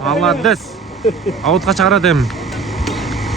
Allah des. Avutga çıkaradım.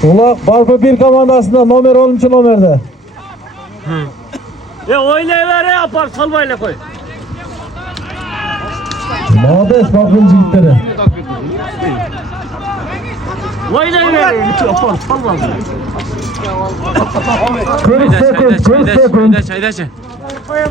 Ola Barpa bir komandasında nomer 10. nomerde. Oynayıver yapar salmayla koy. Молодец, Barpa jigitleri. Oynayıver yapar salmayla. 40 sekund.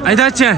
Haydaçı.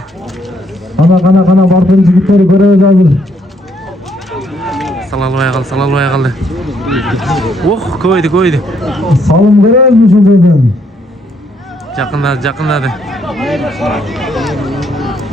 Kana Barpa jigitleri görevde hazır. Salalvaya kaldı. Oh, koydu. Salım görevmiş o yerden. Жақынdadı.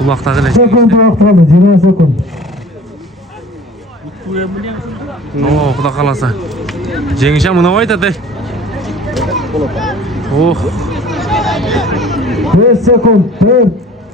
Улақтағы Sekund vaqt kaldı, 20 sekund. О, Құда қаласа. Жеңіше мынау айтады. Ох. 5 sekund, 4,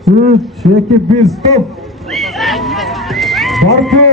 3, 2, 1, stop. Barpa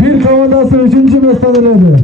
bir komandası 3. mesleğinde.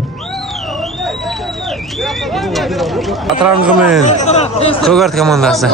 Atrankı men Kogart komandası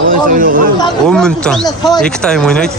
10 minutdan 2 time oynaydı.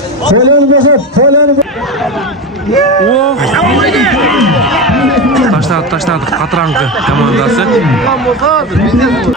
Taşladı Atrankı komandası.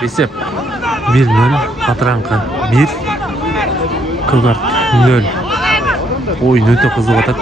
Esep 1-0 Atrankı 1 Kogart 0. Oyun öte kızık atat.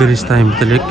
Birinci time bitirik.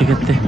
Gitti.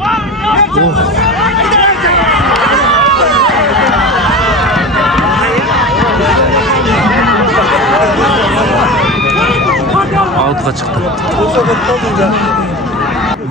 Out'a çıktı.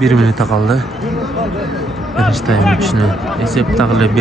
1 minute kaldı. Birinci time içine esep takılı 1-0.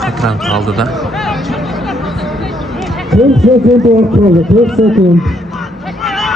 Katran kaldı da. 40 sekund vakit kaldı. 40 sekund.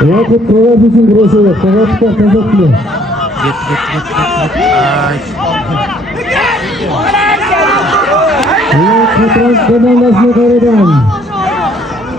Vakit Kogat için burası yok. Kogat da kazanıyor. Gitti. Ay. Katran komandasına karadan.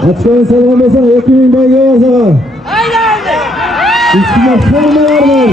Açıkçası savunmasına 2000 belge varsa. İçkiler formalar var.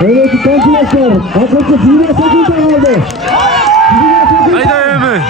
Evet arkadaşlar. Akıllı 20 sekund kaldı. Haydi Ömür.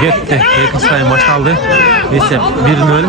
Gitti. 2 time başladı. Esep 1-0.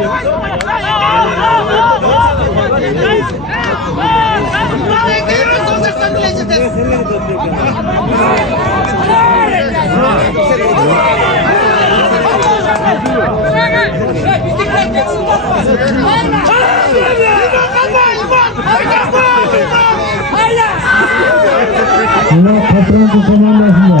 Patron komandasında.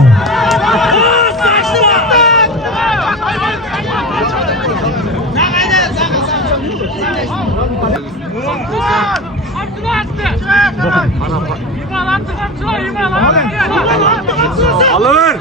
Alır.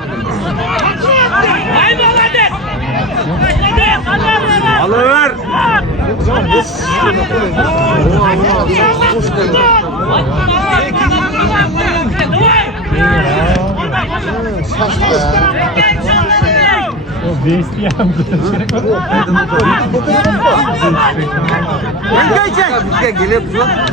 Alır.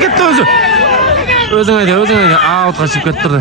Ketdi o'zi. O'zing ayda. Outga chiqib kettirdi.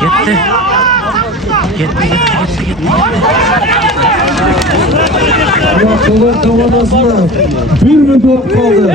Ketdi. Kollar kavanozda 1 minut kaldı.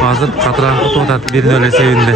Hozir qatran to'xtatib 1-0 sevindi.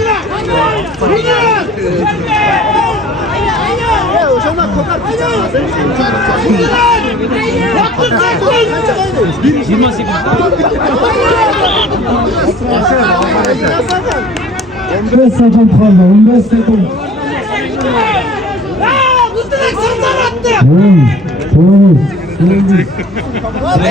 Beş sekund kaldı. 15 sekund.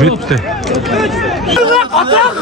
Bitti.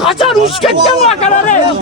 Kaçar uç ketken vakarları.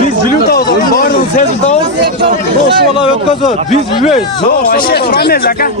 Biz bilim tavsiyoruz. Bağırın ses tavsiyoruz. Boşuna ötkazı. Biz bilmeyiz.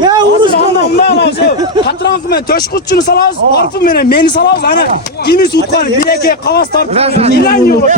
Ya Urustan'dan lazım. Katran kime töşkutçunu salaz, parfüm meni salaz. Hani kimi tutkanı bir erkek kavas tartışıyor. İlan yiyor.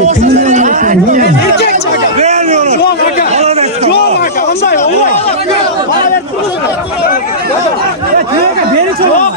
Erkek çaka. Beğenmiyorlar. Yok haka. Onday olay. Bana ver. Beni çok.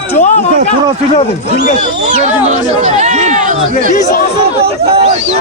Tura söyledim. Biz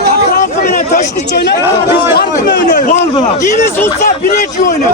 katran kime töşkutçu oynayız. Biz parfüm oynayız. Kimi tutsa bir erkek oynuyor.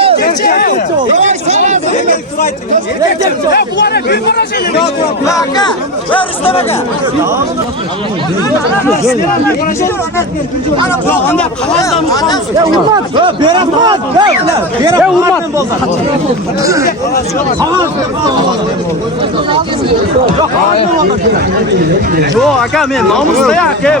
Yok aka men namusda ya aka.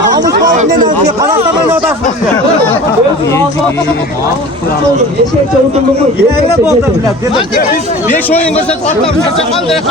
Namus bağından önce kalanlardan odasın. Yine bozdu. 5 oyun göster patlamış. Kaldı.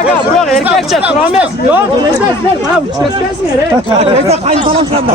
Aka bro erkekçe turames. Yok nezler. Ha uçeskesin yere. Nezler kayın falan sende.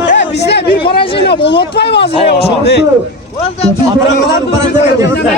Ha bizde bir parasıyla bolotmayız ya şimdi. Atranlar parasıyla geliyorlar.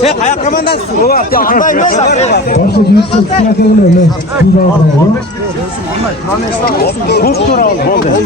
Sen ayak komandansın.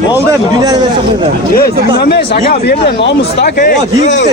Oldu. Güzel ve çok güzel. Aga bir de namusda ki.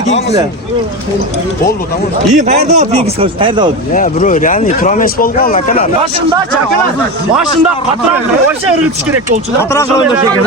Giyikle. Oldu tamam. İyi perde at giyik perde at. Ya bro yani trames bolgan la kadar. Başında çakala. Başında katran o şey rütüş gerek olçu. Katran da çeker.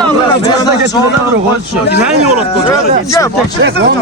Güzel yol at.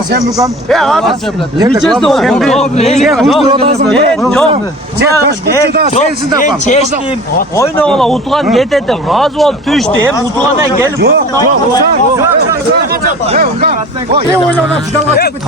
Sen bu kam. Niçesi o? Ben çeştim. Oyna ola Utkan getirdim. Razı ol düştü. Hem Utkan'a gelip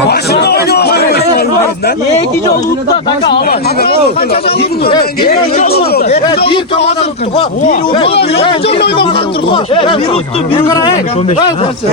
başında oynuyor. Niye ikinci oldu Utkan? Taka ağlar. Bir kamadın. Bir uttu bir kara.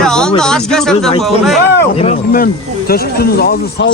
Ya anda aç kaçırdı bu. Ben teşkilatınız ağzı sağ.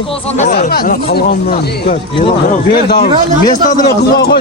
Kalğandan dikkat. Ver daha. Mestadına kılma koy.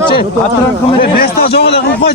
Mestad joğla kıl koy.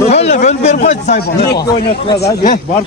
Böyle ver koy sayfa. Direkt oynattılar hadi. Var mı?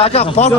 Aka park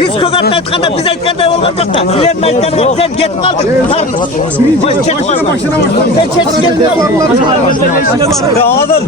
Biz kögartı aytqanda biz aytqanday bolgan жоқ та. Силердин айтканыңыз сен кетип калдың. Sen çetin gelin. Adam.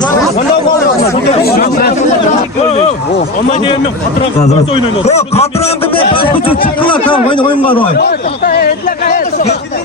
Ondan deyim ben katıran oynuyor. Katıran da ben kutu çıktılar kan oyun var oy.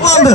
Aldı.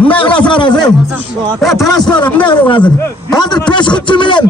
Ne kadar var azı? Ya transfer ne kadar hazır? Aldı peşkutçu bilen.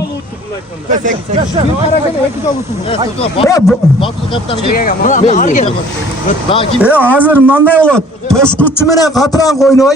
Hazır manda olur. Peşkutçu bilen katıran oynuyor.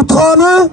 Utkanı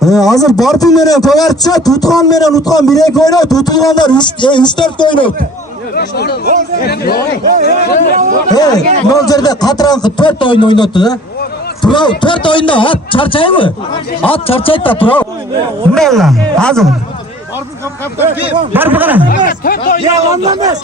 hazır Barpin menen Kovarçı, Tutkan menen Utkan birek oynuyor. Tutulganlar 3-4 oynuyor. Mol жерде Катыраңкы 4 oyun oynattı da. Турау 4 oyunda at çarçay mı? At çarçaydı da Турау. Mella hazır. Barpı kana. Ya ondan da.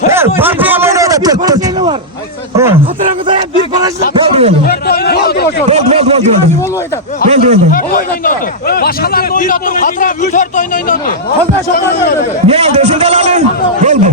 Barpı oynuyor da tek. Kатыраңкыda bir barajda. Başkalarını oynattı. Katıran 4 oyun oynattı. Ne oldu? Şurada lan. Oldu.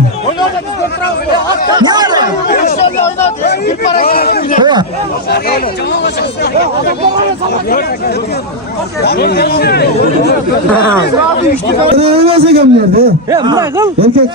Nasıl gömlerdi? Erkek.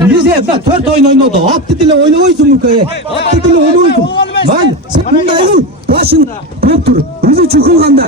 Biz hep 4 oyun oynadı. Attı dile oynuyorsun bu köyü. Attı dile oynuyorsun. Lan sen bunday kıl. Başın koptur. Yüzü çukurganda.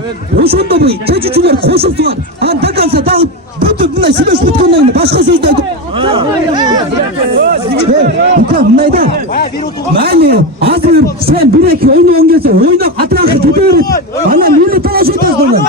Oşonda bu çeçüçüler koşup var. Han takalsa dağıt. Bütün bunday sileş tutkanlarını başka söz dedim. Uka bunday da. Yani hazır sen bir iki oyunu oynayasa oyuna Katırankı gidiyoruz. Bana neyini talaş ediyorsun lan?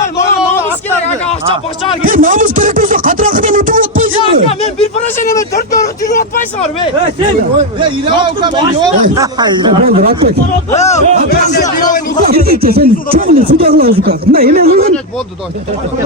Namus gerekiyorsa Katırankı'dan utuğu atmayısın mı? Ben bir parasını hemen 4 tane tüyü atmayısın var be. Ben bırakmak. Gidecekse sen çoğunu sudakla uzuka. Ne yemin ulan?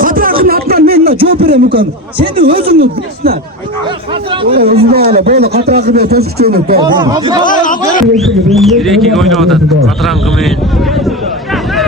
Katırankı'nın atman benimle cevap verem ukan. Seni özünü bilsinler. Özünü hala böyle Katırankı bir toşuk çöğünü. Bir iki oynadı. Katırankı mı?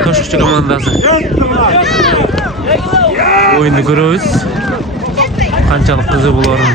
Toşukçu komandası. Oyunu görüyoruz. Kançalık kızı bularım.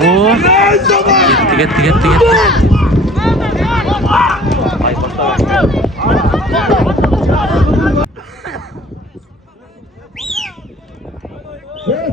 Oo. Gitti.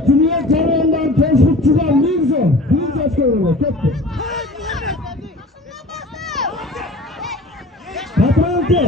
Dünya canından teşvikçiler Mirzo. Mirzo söylüyor. Kötü. Katırankı.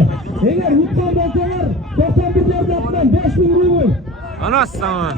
Eğer Utkan Baltalar 91 yerde atman 5000 ruble. Anasını.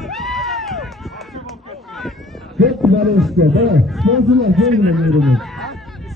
Kötü böyle işte. Böyle. Sponsorlar gelmiyor ürünü.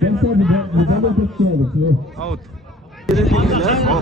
Sen tabi bu kadar kötü oldu. Out.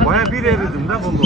Baya bir eridim de buldu.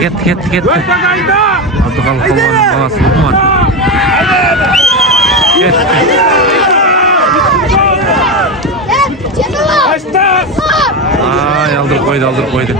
Gitti. Abdülkalı Kalman'ın balası Lukman. Gitti. Ay aldır koydu.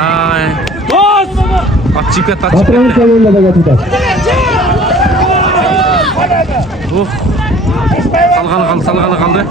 Ay. At çipet. Katırankı yolunda da götürdü. Salgаны kaldı.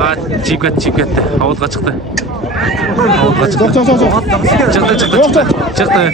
Aa, çiğip gitti. Havuzga çıktı. Çıktı.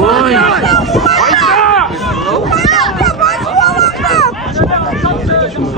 Oy.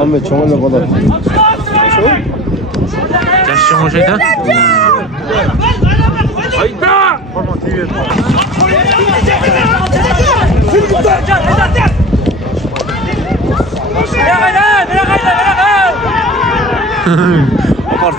Ahmet çoğunla kadar. Yaşın o şeyden.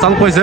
Salып koysa.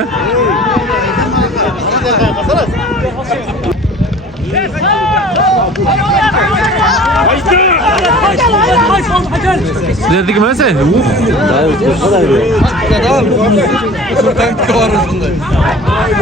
Sizlerdeki mesela?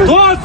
Dost!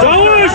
Çavuş!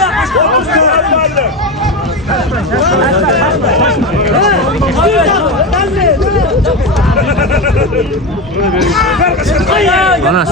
Anas.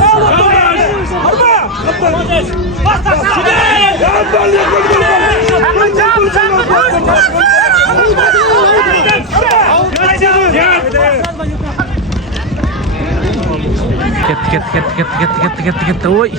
Get. Oy.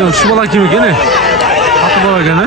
Yok şu bala kimi gene? Atı bala gene.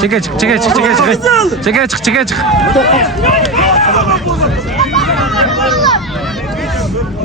Çeke çık.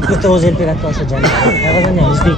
Kita ozel pegat ko sa dyan. Kaya niya, mistake.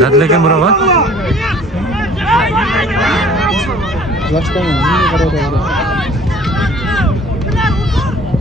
Dadleken brava.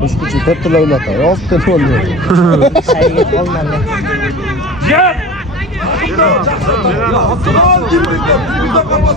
Üç teptile oynata. Yok teptile oynata. Sayı olmadı.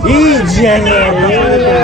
İyice.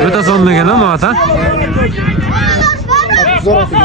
Öte sonuna gene ama ata. Zor atı.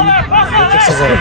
Çok zor atı.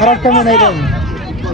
Karakterine neydi oğlum?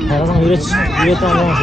Her zaman üret anlamaz.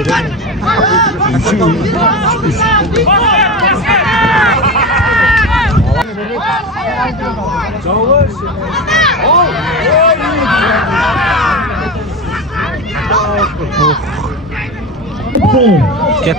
Get.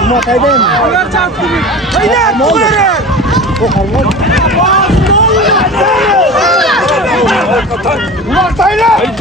Umut Aydın. Haydi. Umut Aydın.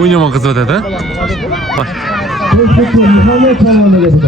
Oynamak kızı dedi. Bak. Muhammed tamamına gelecek.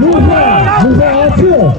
Musa atıyor.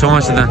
Çok açıdan.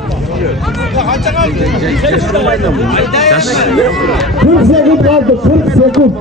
Yaş. 40 sekund kaldı. 40 sekund.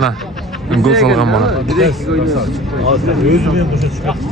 La. Gol salgan bana.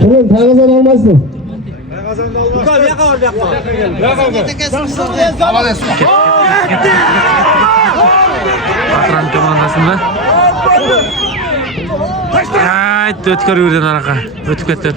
Oğlum kaygasan olmazsın. Atran komandasında. Ay, ötkör yürüdün araka. Ötüp ketti.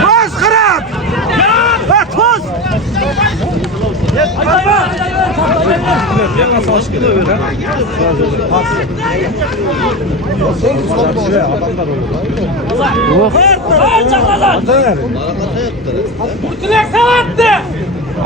Toz kırat! Ya! Toz!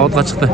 Outla çıktı.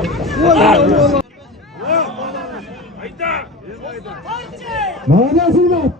Mağaz Hürmet.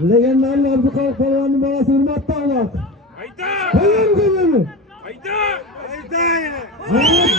Legendarlı Abdülkadir Kolvan'ın babası Hürmet Dağlak. Hayır gönlümü. Hayda. Hürmet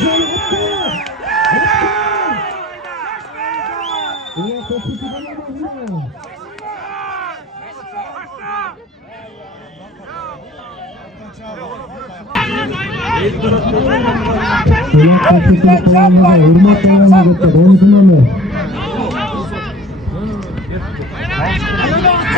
Dağlak'ın gitti. Onu sunamıyor.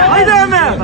Haydi Ömer!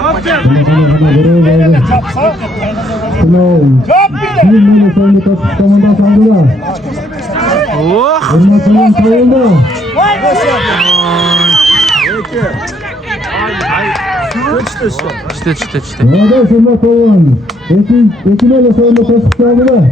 İşte. Nerede Sırma Kovan? Ekim'e sonunda tasdik aldılar.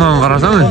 Lan qarasana.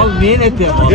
Al men etyapman.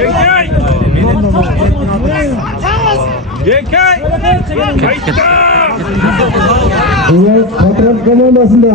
Evet, Patron komandasında.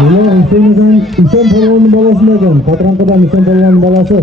Ulan Hüseyin Polvan'ın balasındayken, Patranka'dan Hüseyin Polvan'ın balası.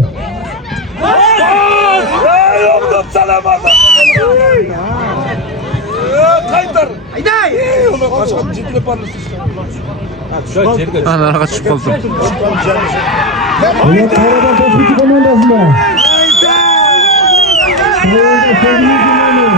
Ben arka çıkıp kaldım. Ulan Kayra'dan Toşkucu komandasında. Kayra'da sevgili dinleyelim.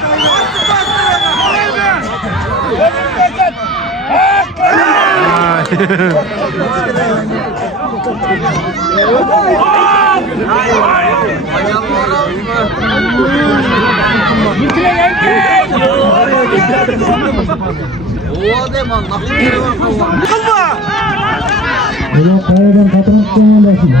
Ulan Kayra'dan Patron komandasında.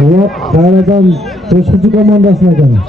Ulan Kayra'dan Toşkucu komandasına gelin.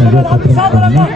Ulan Patron komandasına.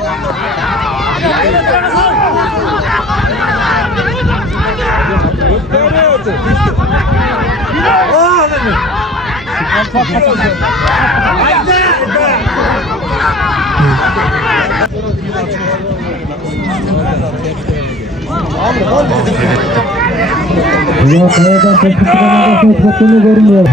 Ulan Kayra'dan Toşkucu komandasına tuttuğunu görmüyor.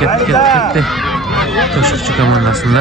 Gitti. Toşkucu komandasında.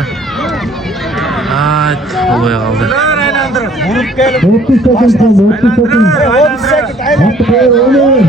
Olaya kaldı. Mutlu sakın. Hattı Kayra oynayın.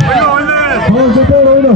Tamam Zeker oyna.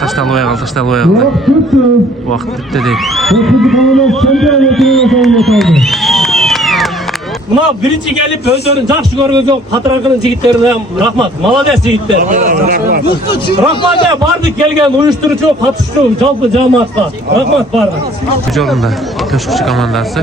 Taştan olaya kaldı. Yok tuttu. Vaqt bitti değil. Toşkucu komandası şampiyonluğuna savunma kaldı. Buna birinci gelip öldürün, жақсы көргөзөң Қатыраңқының жігіттеріне рахмат, молодец жігіттер. Рахмат бардық келген uyuşturucu, қатысушы жалпы жамаатқа. Рахмат барды. Bu jolunda Toşkucu komandası.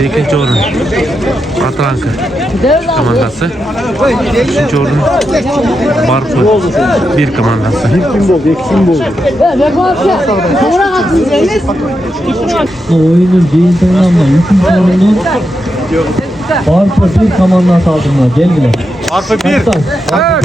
İkinci orun Patranka komandası. Üçüncü orun Barku bir komandası. Oyunun beyin tırnağında 3. sorunun Barpa bir komandası altında geldiler. Barpa 1.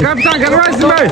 Kapitan Karvaysın Bey.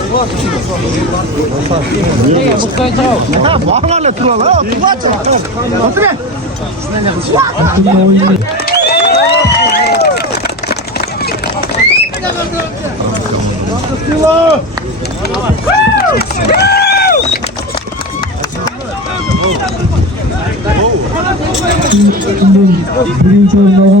Birinci oyundan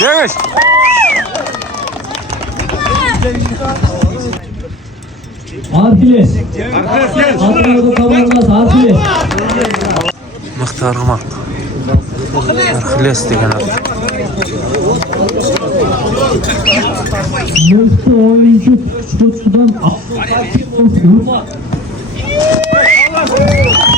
Yavaş. Arfiles. Atmadı komandası Arfiles. Muhtar Irmak. Arfiles degan ati. Mutlu oyuncu Toşkucu'dan Irmak.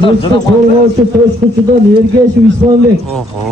Mutlu Korvacı Toşkuçu'dan Ergeç İslamбек. Oho.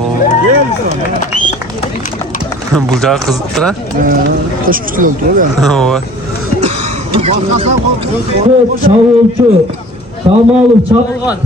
Бұл жағы қызып тұр, а? Toşkuçu'dan oturuyor ya. Ооба. Çavulcu Şamalov Çavulgan.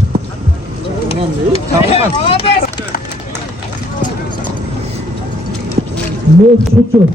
Mıhçuçu.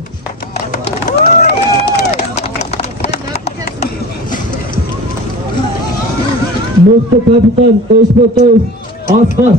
Mıhtı Kapitan Eşmetov Askar.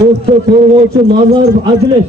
Mıhtı Korvacı Nazarov Adilet.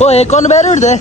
O ekonu verirdi.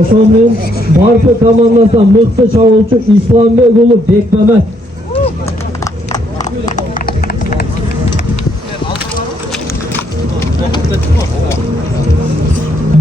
Osmanlı'nın Barkı komandasından Mıhtı Çavulcu İslamбек ulu Bekmehmet.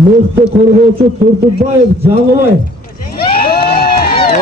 Mıhtı Korvacı Turtubbayev Canılay.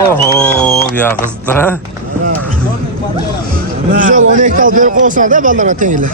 Oho, bir jағы қызып тұр, а? Güzel 10 hektar beri koysana da ballara tengili.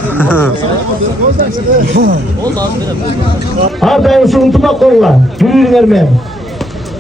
Ardayım şu unutmak koyla. Yürüyün ben.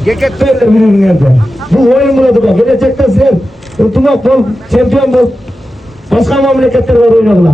Geketlerle yürüyün de. Bu oyun burada bak. Gelecekte sizler unutmak bol, şampiyon bol. Başka memleketler var oynadılar.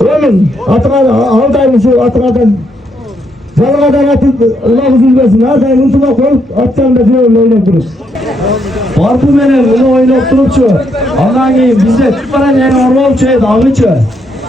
Oyun. Ardayım şu atılardan. Zalımadan atıp Allah üzülmesin. Ardayım unutmak bol. Atacağım da diyorum oynayıp durur. Barbu menen bunu oynayıp durupçu. Ondan keyin bizde tutmadan yani ormançu edi ağıçı.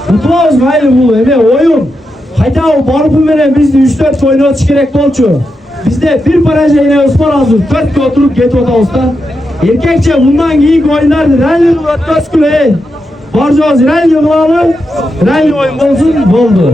Tutmamız maylı bu eme oyun. Hayda o barbu menen bizde 3-4 oynatış gerek bolçu. Bizde bir paraja yine Osman hazır. 4 gün oturup get otağızda. Erkekçe bundan keyin oynardı. Rally ötmez kule. Barcağız rally kılalı. Rally oyun bolsun boldu.